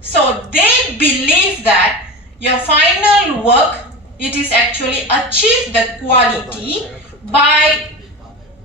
So they believe that your final work, it is actually achieve the quality by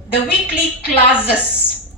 the weekly classes,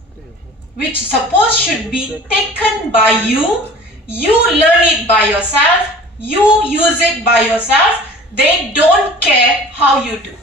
which suppose should be taken by you. You learn it by yourself, you use it by yourself, they don't care how you do.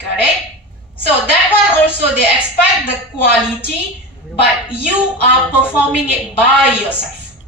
Correct? So that one also they expect the quality, but you are performing it by yourself.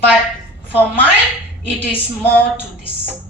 But for mine, it is more to this.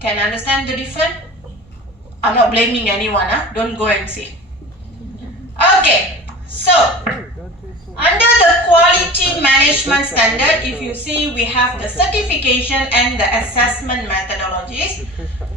Can you understand the difference? I'm not blaming anyone, don't go and see. Okay, so under the quality management standard, if you see, we have the certification and the assessment methodologies.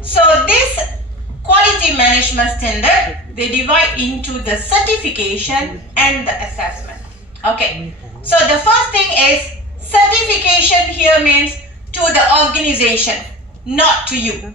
So this quality management standard, they divide into the certification and the assessment. Okay, so the first thing is certification here means to the organization, not to you.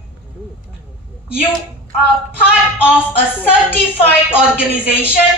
You are part of a certified organization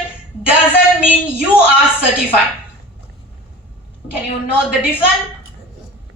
doesn't mean you are certified. Can you know the difference?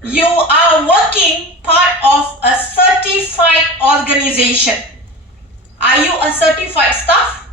You are working part of a certified organization. Are you a certified staff?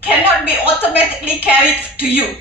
Cannot be automatically carried to you.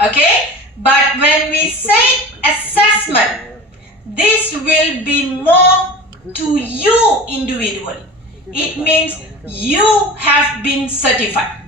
Okay? But when we say assessment, this will be more to you individually. It means you have been certified.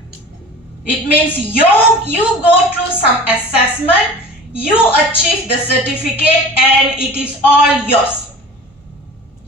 It means you go through some assessment, you achieve the certificate and it is all yours.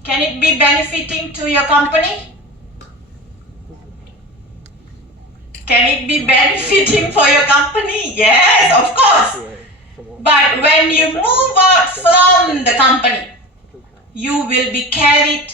Can it be benefiting to your company? Can it be benefiting for your company? Yes, of course. But when you move out from the company, you will be carried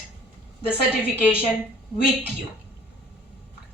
the certification with you.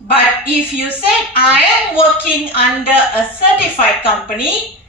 But if you said, I am working under a certified company,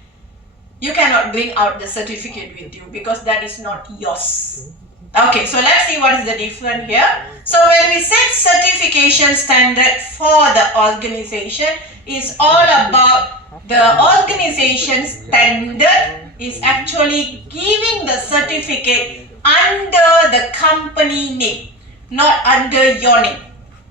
you cannot bring out the certificate with you because that is not yours. Okay, so let's see what is the difference here. So when we set certification standard for the organization, is all about the organization standard is actually giving the certificate under the company name, not under your name.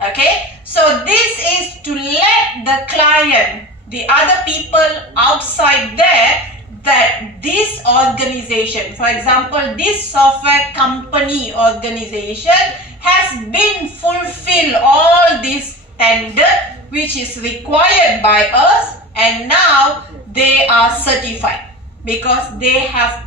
Okay, so this is to let the client, the other people outside there, that this organization, for example, this software company organization has been fulfilled all this standard which is required by us, and now they are certified because they have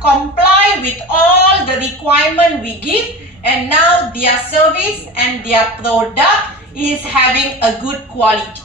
complied with all the requirement we give, and now their service and their product is having a good quality.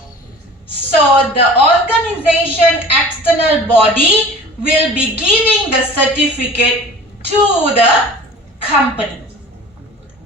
So the organization external body will be giving the certificate to the company.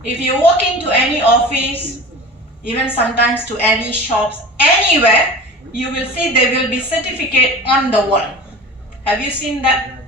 If you walk into any office, even sometimes to any shops, anywhere, you will see there will be certificate on the wall. Have you seen that?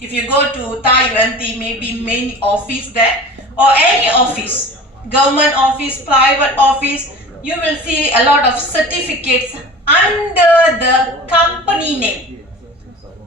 If you go to Thai maybe main office there, or any office, government office, private office, you will see a lot of certificates under the company name.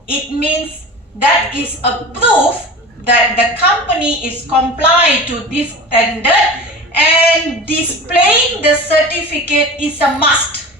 It means that is a proof that the company is compliant to this standard, and displaying the certificate is a must.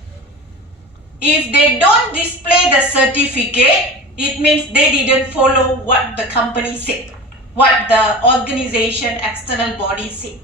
If they don't display the certificate, it means they didn't follow what the company said, what the organization external body said.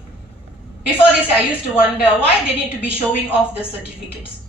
Before this, I used to wonder why they need to be showing off the certificates.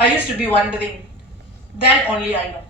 I used to be wondering. Then only I know.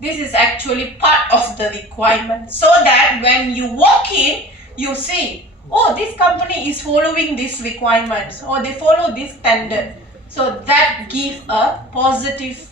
This is actually part of the requirement, so that when you walk in, you see, oh, this company is following these requirements, or they follow this standard. So that gives a positive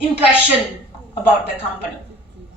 impression about the company.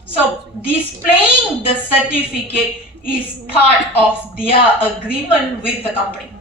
So displaying the certificate is part of their agreement with the company.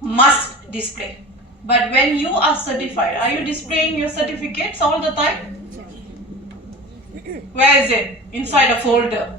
Must display. But when you are certified, are you displaying your certificates all the time? Where is it? Inside a folder.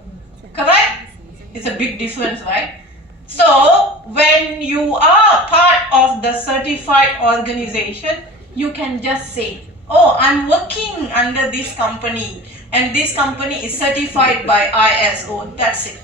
Correct? It's a big difference, right? So when you are part of the certified organization, you can just say, oh, I'm working under this company, and this company is certified by ISO. That's it.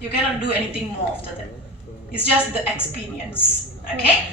You cannot do anything more after that. It's just the experience. Okay?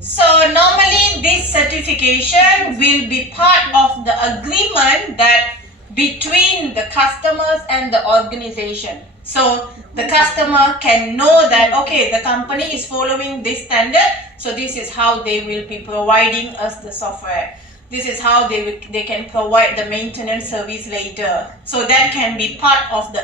So normally this certification will be part of the agreement that between the customers and the organization. So the customer can know that, okay, the company is following this standard, so this is how they will be providing us the software. This is how they can provide the maintenance service later. So that can be part of the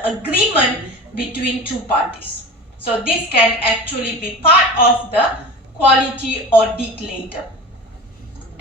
agreement between two parties. So this can actually be part of the quality audit later.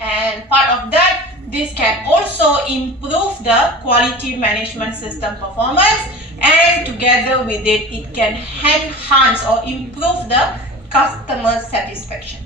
And part of that, this can also improve the quality management system performance, and together with it, it can enhance or improve the customer satisfaction.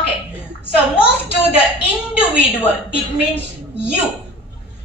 Okay, so move to the individual. It means you.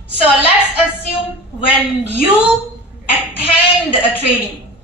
So let's assume when you attend a training,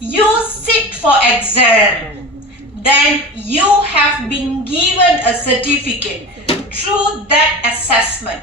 you sit for exam, then you have been given a certificate through that assessment,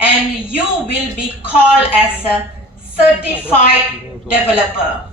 and you will be called as a certified developer.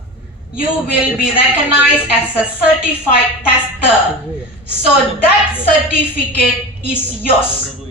You will be recognized as a certified tester. So that certificate is yours.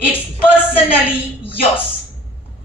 It's personally yours,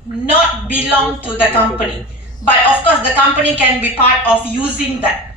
not belong to the company. But of course, the company can be part of using that.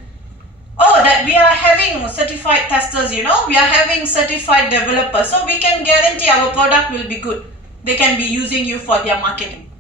Oh, that we are having certified testers, we are having certified developers, so we can guarantee our product will be good. They can be using you for their marketing.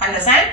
Understand?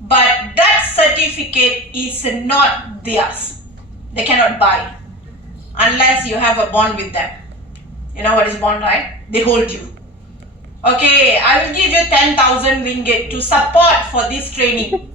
But that certificate is not theirs. They cannot buy unless you have a bond with them. You know what is bond, right? They hold you. Okay, I will give you 10,000 ringgit to support for this training.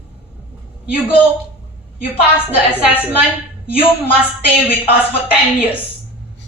You go, you pass the assessment, you must stay with us for 10 years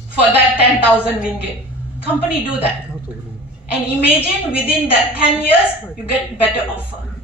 for that 10,000 ringgit. Company do that. And imagine within that 10 years, you get better offer.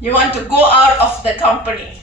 You want to go out of the company.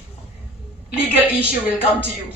Legal issue will come to you.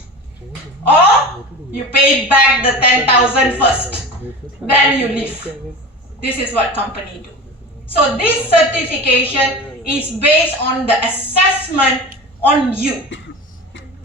Or you pay back the 10,000 first. Then you leave. This is what company do. So this certification is based on the assessment on you.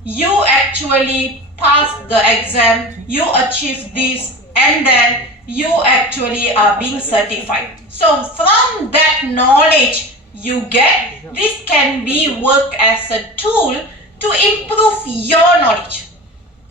You actually pass the exam, you achieve this, and then you actually are being certified. So from that knowledge you get, this can be worked as a tool to improve your knowledge,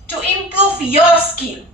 to improve your skill.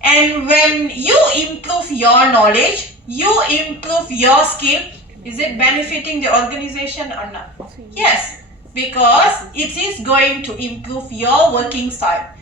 And when you improve your knowledge, you improve your skill, is it benefiting the organization or not? Yes, because it is going to improve your working style,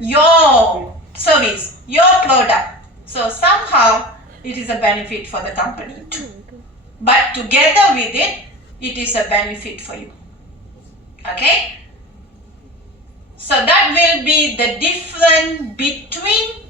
your service, your product. So somehow it is a benefit for the company too. But together with it, it is a benefit for you. Okay? So that will be the difference between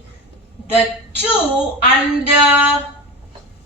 the two under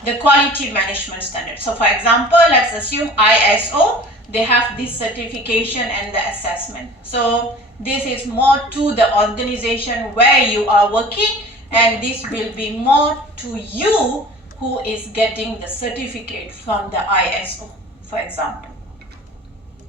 the quality management standard. So for example, let's assume ISO, they have this certification and the assessment. So this is more to the organization where you are working, and this will be more to you who is getting the certificate from the ISO, for example.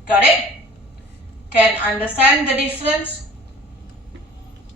Got it? Can understand the difference?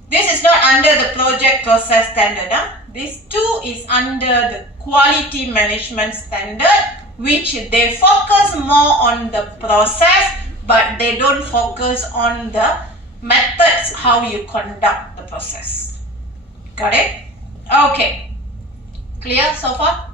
This is not under the project process standard. This too is under the quality management standard, which they focus more on the process, but they don't focus on the methods, how you conduct the process. Got it? Okay. Clear so far?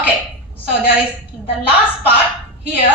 Okay. So there is the last part here.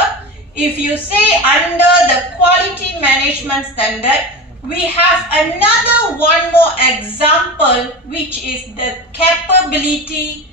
If you say under the quality management standard, we have another one more example, which is the capability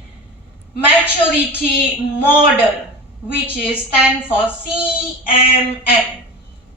maturity model, which is stand for CMM.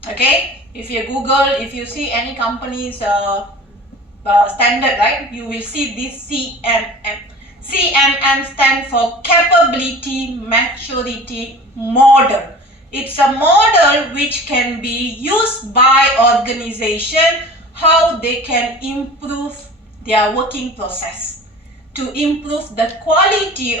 Okay, if you Google, if you see any company's standard, right, you will see this CMM. CMM stand for capability maturity model. It's a model which can be used by organization, how they can improve their working process, to improve the quality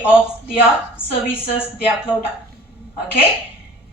of their services, their product. Okay?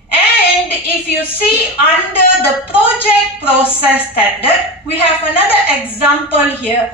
And if you see under the project process standard, we have another example here,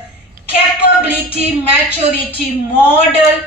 capability maturity model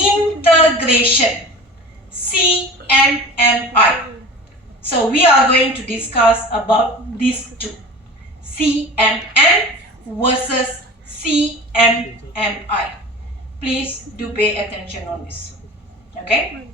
integration, CMMI. So we are going to discuss about these two, CMM versus CMMI. Please do pay attention on this. Okay?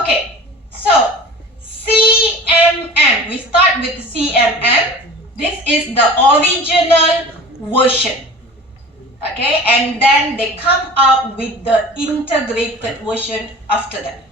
Okay, so CMM, we start with CMM. This is the original version. Okay, and then they come up with the integrated version after that.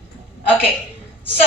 Okay, so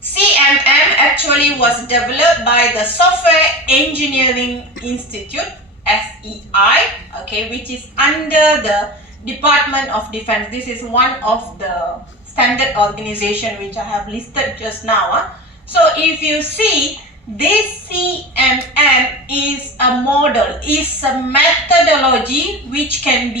CMM actually was developed by the Software Engineering Institute, SEI, okay, which is under the Department of Defense. This is one of the standard organization which I have listed just now. So if you see, this CMM is a model, is a methodology which can be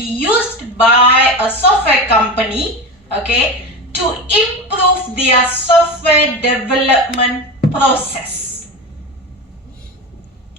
used by a software company, okay, to improve their software development process.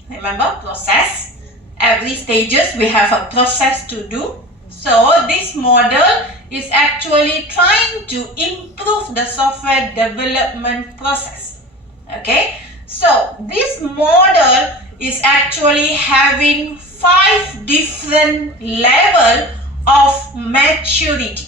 Remember, process. Every stages we have a process to do. So this model is actually trying to improve the software development process. Okay. So this model is actually having 5 different levels of maturity.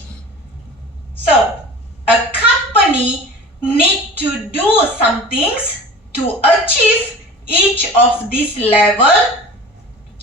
So a company need to do some things to achieve each of these level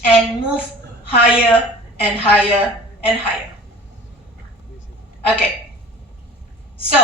and move higher and higher and higher. Okay. So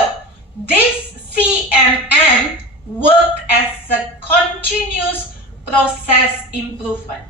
this CMM work as a continuous process improvement.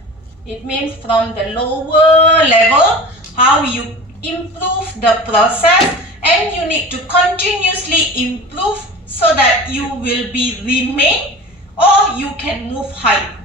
It means from the lower level, how you improve the process, and you need to continuously improve so that you will be remain or you can move higher.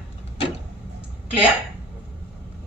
Clear?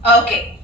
Okay.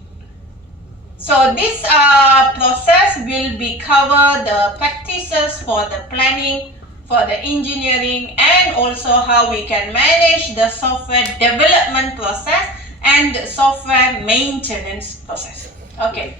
So this process will be cover the practices for the planning, for the engineering, and also how we can manage the software development process and the software maintenance process. Okay.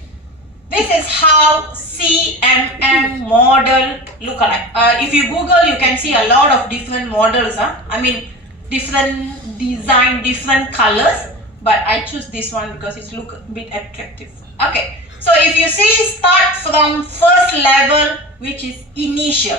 This is how CMM model look like. If you Google, you can see a lot of different models. I mean, different design, different colors. But I choose this one because it looks a bit attractive. Okay. So if you see, start from first level, which is initial.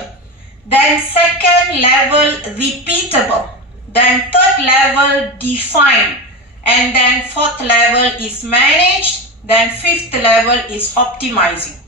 Then second level, repeatable. Then third level, define. And then fourth level is managed. Then fifth level is optimizing.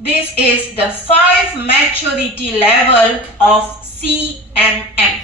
This is the 5 maturity level of CMM.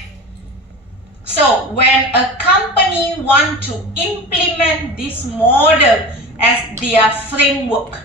So when a company want to implement this model as their framework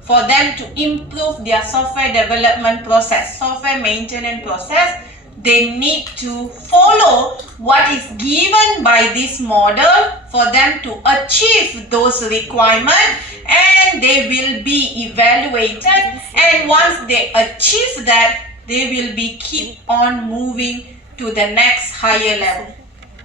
for them to improve their software development process, software maintenance process, they need to follow what is given by this model for them to achieve those requirements, and they will be evaluated, and once they achieve that, they will be keep on moving to the next higher level.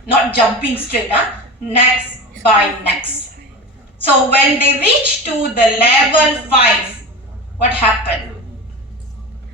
Not jumping straight, next by next. So when they reach to the level 5, what happened?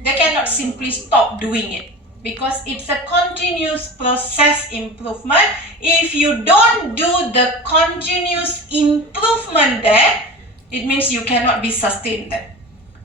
They cannot simply stop doing it, because it's a continuous process improvement. If you don't do the continuous improvement there, it means you cannot be sustained there.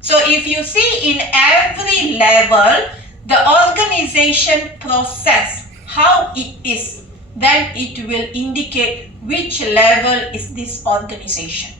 So if you see in every level, the organization process, how it is, then it will indicate which level is this organization.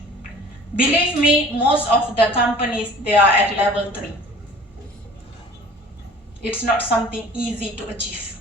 Believe me, most of the companies, they are at level 3. It's not something easy to achieve.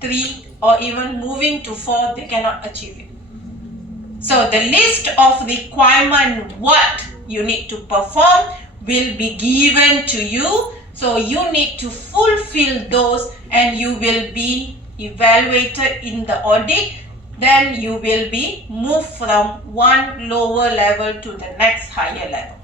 3 or even moving to 4, they cannot achieve it. So the list of requirement what you need to perform will be given to you. So you need to fulfill those, and you will be evaluated in the audit. Then you will be moved from one lower level to the next higher level.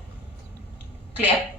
Clear?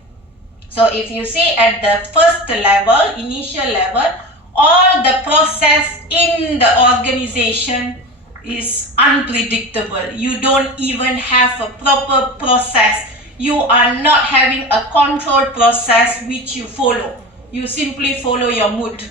So if you see at the first level, initial level, all the process in the organization is unpredictable. You don't even have a proper process. You are not having a control process which you follow. You simply follow your mood.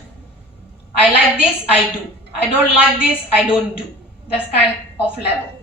I like this, I do. I don't like this, I don't do. That's kind of level.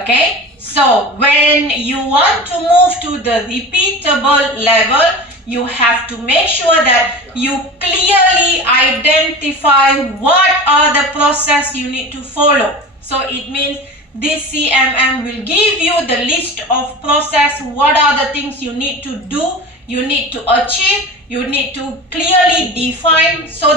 Okay, so when you want to move to the repeatable level, you have to make sure that you clearly identify what are the process you need to follow. So it means this CMM will give you the list of process, what are the things you need to do, you need to achieve, you need to clearly define so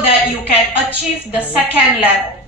that you can achieve the second level.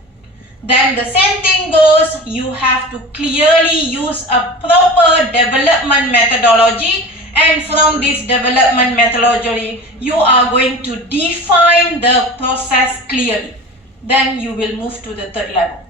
Then the same thing goes, you have to clearly use a proper development methodology, and from this development methodology, you are going to define the process clearly. Then you will move to the third level.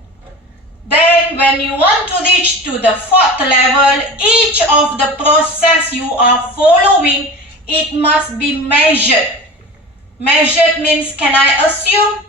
Then when you want to reach to the fourth level, each of the process you are following, it must be measured. Measured means, can I assume?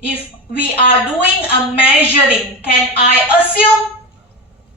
If we are doing a measuring, can I assume?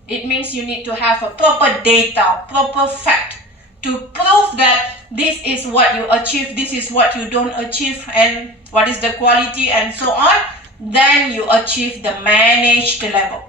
It means you need to have a proper data, proper fact to prove that this is what you achieve, this is what you don't achieve, and what is the quality and so on. Then you achieve the managed level.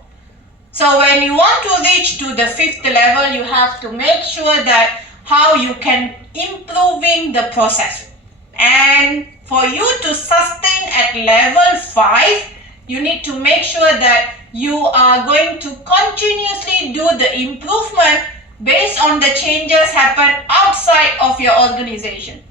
So when you want to reach to the fifth level, you have to make sure that how you can improving the process. And for you to sustain at level 5, you need to make sure that you are going to continuously do the improvement based on the changes happen outside of your organization.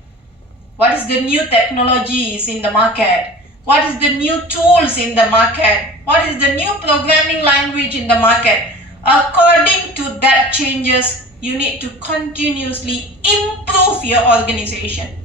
What is the new technologies in the market? What is the new tools in the market? What is the new programming language in the market? According to that changes, you need to continuously improve your organization.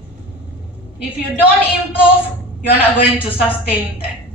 If you don't improve, you're not going to sustain that.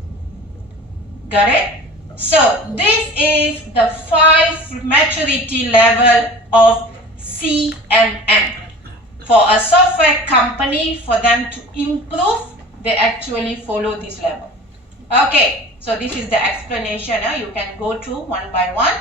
Got it? So this is the 5 maturity level of CMM. For a software company, for them to improve, they actually follow this level. Okay, so this is the explanation. You can go through one by one.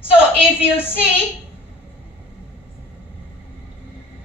So if you see,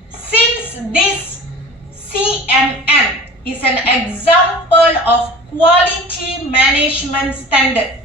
since this CMM is an example of quality management standard,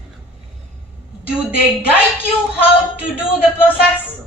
do they guide you how to do the process?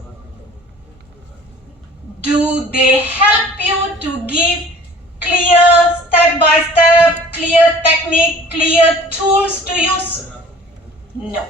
Do they help you to give clear step-by-step, clear technique, clear tools to use? No.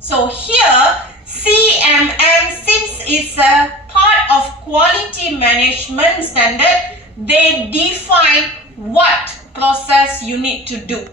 So here, CMM, since it's a part of quality management standard, they define what process you need to do.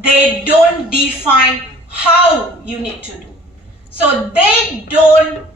They don't define how you need to do. So they don't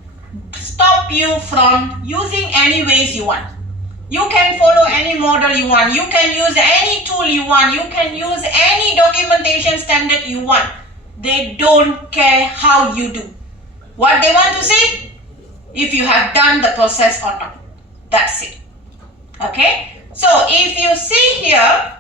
stop you from using any ways you want. You can follow any model you want. You can use any tool you want. You can use any documentation standard you want. They don't care how you do. What they want to see? If you have done the process or not. That's it. Okay? So if you see here,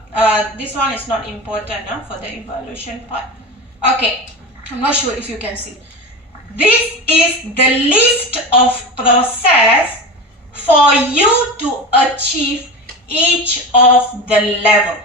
this one is not important for the evaluation part. Okay, I'm not sure if you can see. This is the list of process for you to achieve each of the level.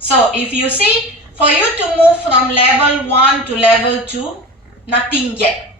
So if you see, for you to move from level 1 to level 2, nothing yet.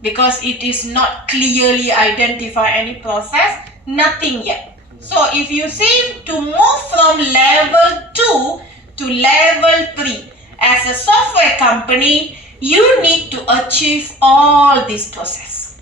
Because it is not clearly identify any process, nothing yet. So if you see, to move from level 2 to level 3, as a software company, you need to achieve all these processes.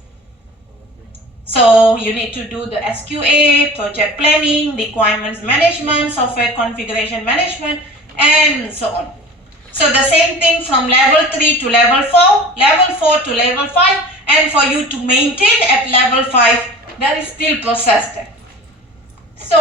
So you need to do the SQA, project planning, requirements management, software configuration management, and so on. So the same thing from level 3 to level 4, level 4 to level 5, and for you to maintain at level 5, there is still process there. So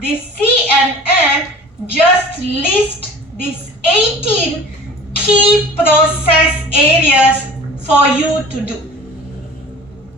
the CMM just list these 18 key process areas for you to do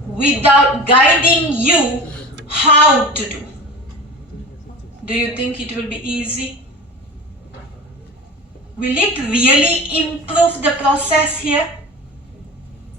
without guiding you how to do. Do you think it will be easy? Will it really improve the process here?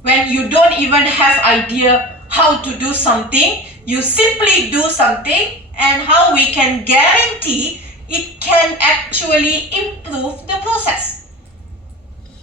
When you don't even have idea how to do something, you simply do something, and how we can guarantee it can actually improve the process.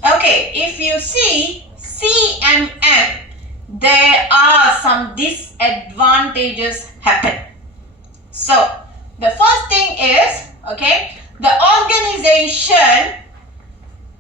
Okay, if you see CMM, there are some disadvantages happen. So the first thing is, okay, the organization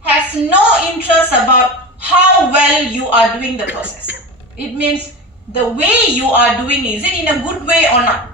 has no interest about how well you are doing the process. It means the way you are doing, is it in a good way or not?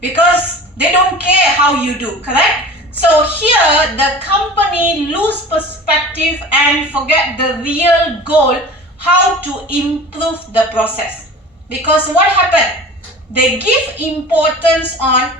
Because they don't care how you do, correct? So here the company lose perspective and forget the real goal, how to improve the process. Because what happened? They give importance on,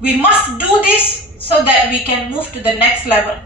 we must do this so that we can move to the next level.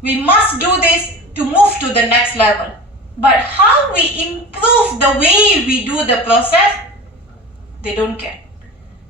We must do this to move to the next level. But how we improve the way we do the process, they don't care.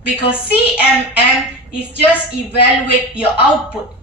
Because CMM is just evaluate your output.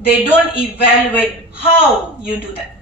They don't evaluate how you do that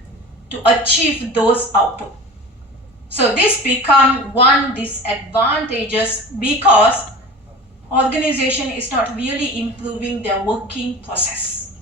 to achieve those output. So this become one disadvantages because organization is not really improving their working process.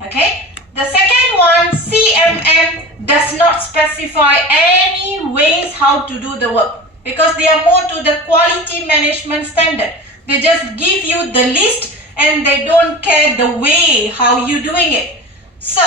Okay? The second one, CMM does not specify any ways how to do the work because they are more to the quality management standard. They just give you the list and they don't care the way how you doing it. So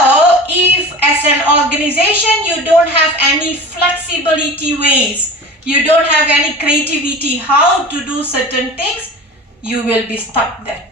if as an organization you don't have any flexibility ways, you don't have any creativity how to do certain things, you will be stuck there.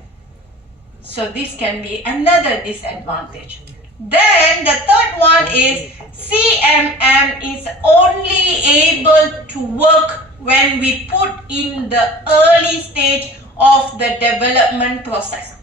So this can be another disadvantage. Then the third one is CMM is only able to work when we put in the early stage of the development process.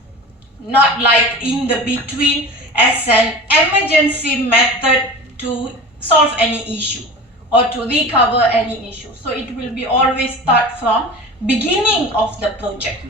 Not like in the between as an emergency method to solve any issue or to recover any issue. So it will be always start from beginning of the project.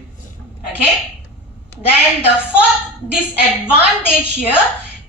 Okay. Then the fourth disadvantage here,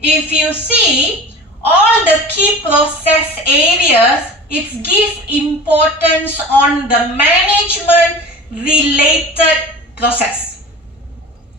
if you see all the key process areas, it gives importance on the management related process.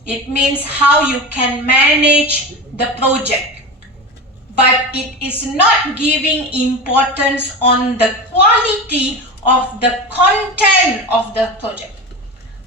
It means how you can manage the project. But it is not giving importance on the quality of the content of the project,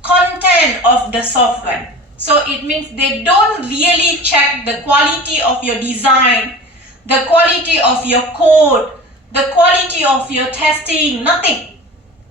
content of the software. So it means they don't really check the quality of your design, the quality of your code, the quality of your testing, nothing.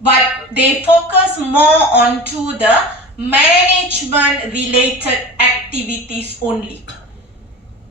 But they focus more onto the management related activities only.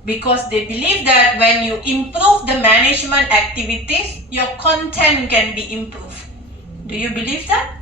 Because they believe that when you improve the management activities, your content can be improved. Do you believe that?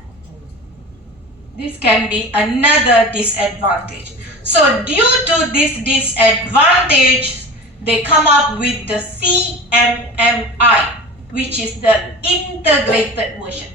This can be another disadvantage. So due to this disadvantage, they come up with the CMMI, which is the integrated version.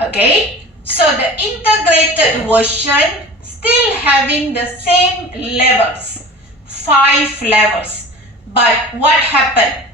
Okay, so the integrated version still having the same levels, 5 levels. But what happened?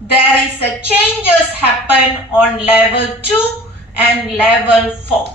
There is a changes happen on level 2 and level 4.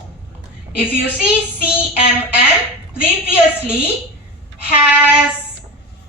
If you see CMM previously has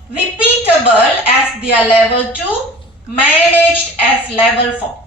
repeatable as their level 2, managed as level 4.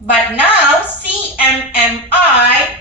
But now CMMI,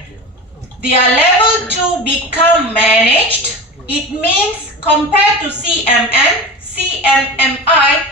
their level 2 become managed. It means compared to CMM, CMMI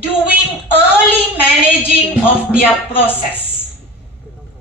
doing early managing of their process.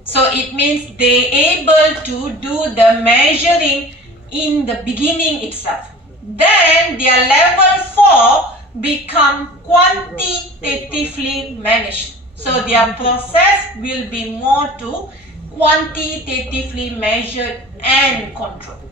So it means they able to do the measuring in the beginning itself. Then their level 4 become quantitatively managed. So their process will be more to quantitatively measured and controlled.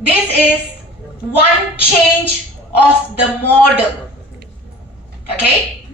This is one change of the model. Okay.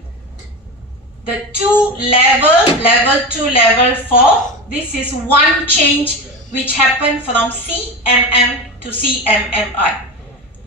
The two level 2, level 4, this is one change which happened from CMM to CMMI.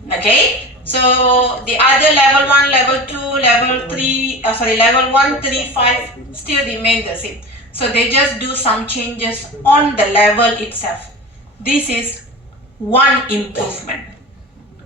Okay, so the other level 1, level 2, level 3, level 1, 3, 5 still remain the same. So they just do some changes on the level itself. This is one improvement.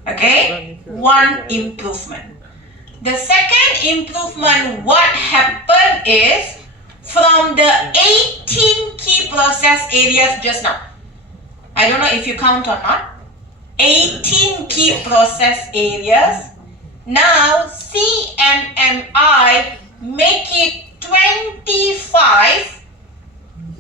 Okay, one improvement. The second improvement, what happened is from the 18 key process areas just now. I don't know if you count or not. 18 key process areas. Now CMMI make it 25.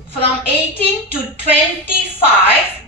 From 18 to 25.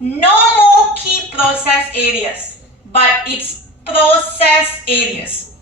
No more key process areas, but it's process areas.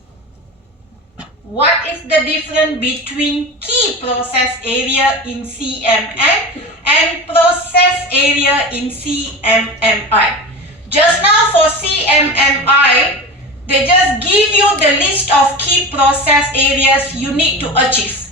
What is the difference between key process area in CMM and process area in CMMI? Just now for CMMI, they just give you the list of key process areas you need to achieve.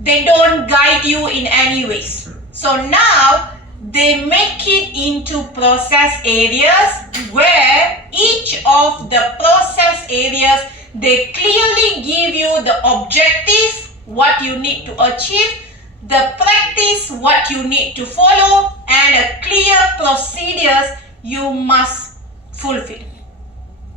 They don't guide you in any ways. So now they make it into process areas where each of the process areas, they clearly give you the objective, what you need to achieve, the practice, what you need to follow, and a clear procedures you must fulfill.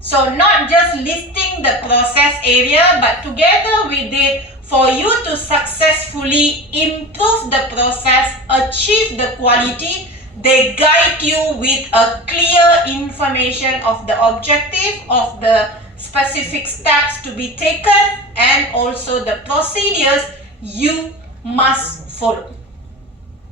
So not just listing the process area, but together with it, for you to successfully improve the process, achieve the quality, they guide you with a clear information of the objective, of the specific steps to be taken, and also the procedures you must follow.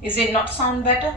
Is it not sound better?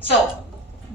So,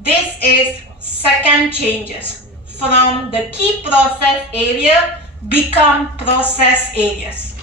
this is second changes. From the key process area become process areas.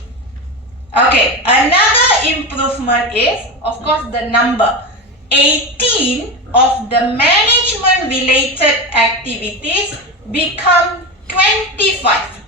Okay, another improvement is, of course, the number 18 of the management related activities become 25.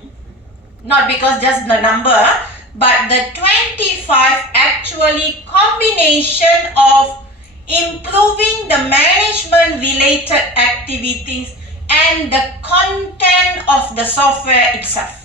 Not because just the number, but the 25 actually combination of improving the management related activities and the content of the software itself.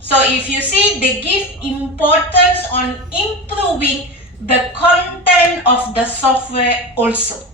So if you see, they give importance on improving the content of the software also.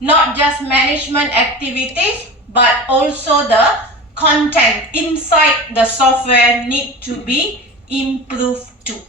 Not just management activities, but also the content inside the software need to be improved too.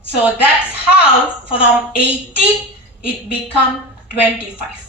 So that's how from 18 it become 25.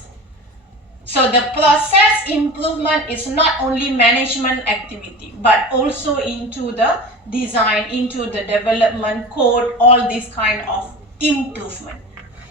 So the process improvement is not only management activity, but also into the design, into the development code, all this kind of improvement.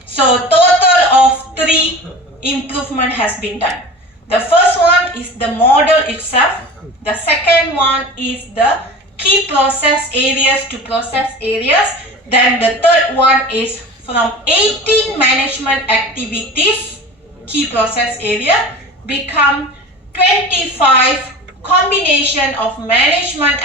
So total of 3 improvement has been done. The first one is the model itself. The second one is the key process areas to process areas. Then the third one is from 18 management activities, key process area, become 25 combination of management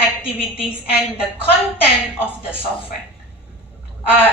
activities and the content of the software.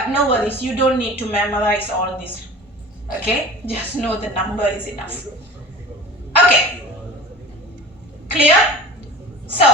No worries, you don't need to memorize all this. Okay, just know the number is enough. Okay, clear? So,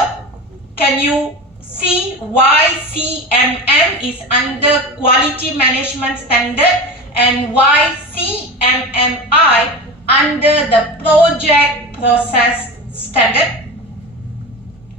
can you see why CMM is under quality management standard and why CMMI under the project process standard?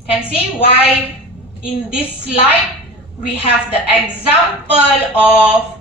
Can see why in this slide we have the example of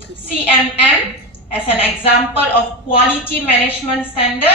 CMM as an example of quality management standard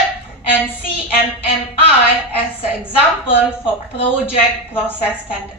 and CMMI as an example for project process standard.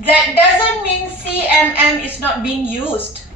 That doesn't mean CMM is not being used.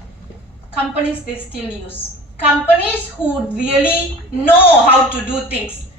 Companies, they still use. Companies who really know how to do things,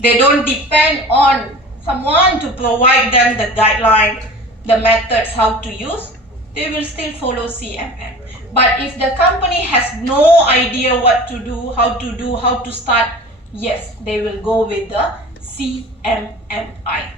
they don't depend on someone to provide them the guideline, the methods how to use, they will still follow CMM. But if the company has no idea what to do, how to start, yes, they will go with the CMMI.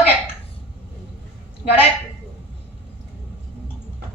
Okay, got it?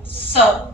So,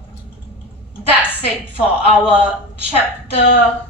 that's it for our chapter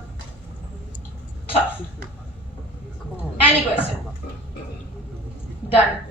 12. Any question? Done.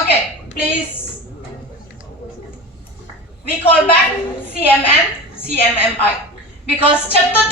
Okay, please. We call back CMM, CMMI. Because chapter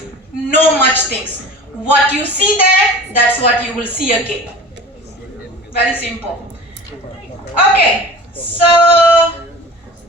12, no much things. What you see there, that's what you will see again. Very simple. Okay, So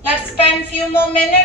let's spend few more minutes.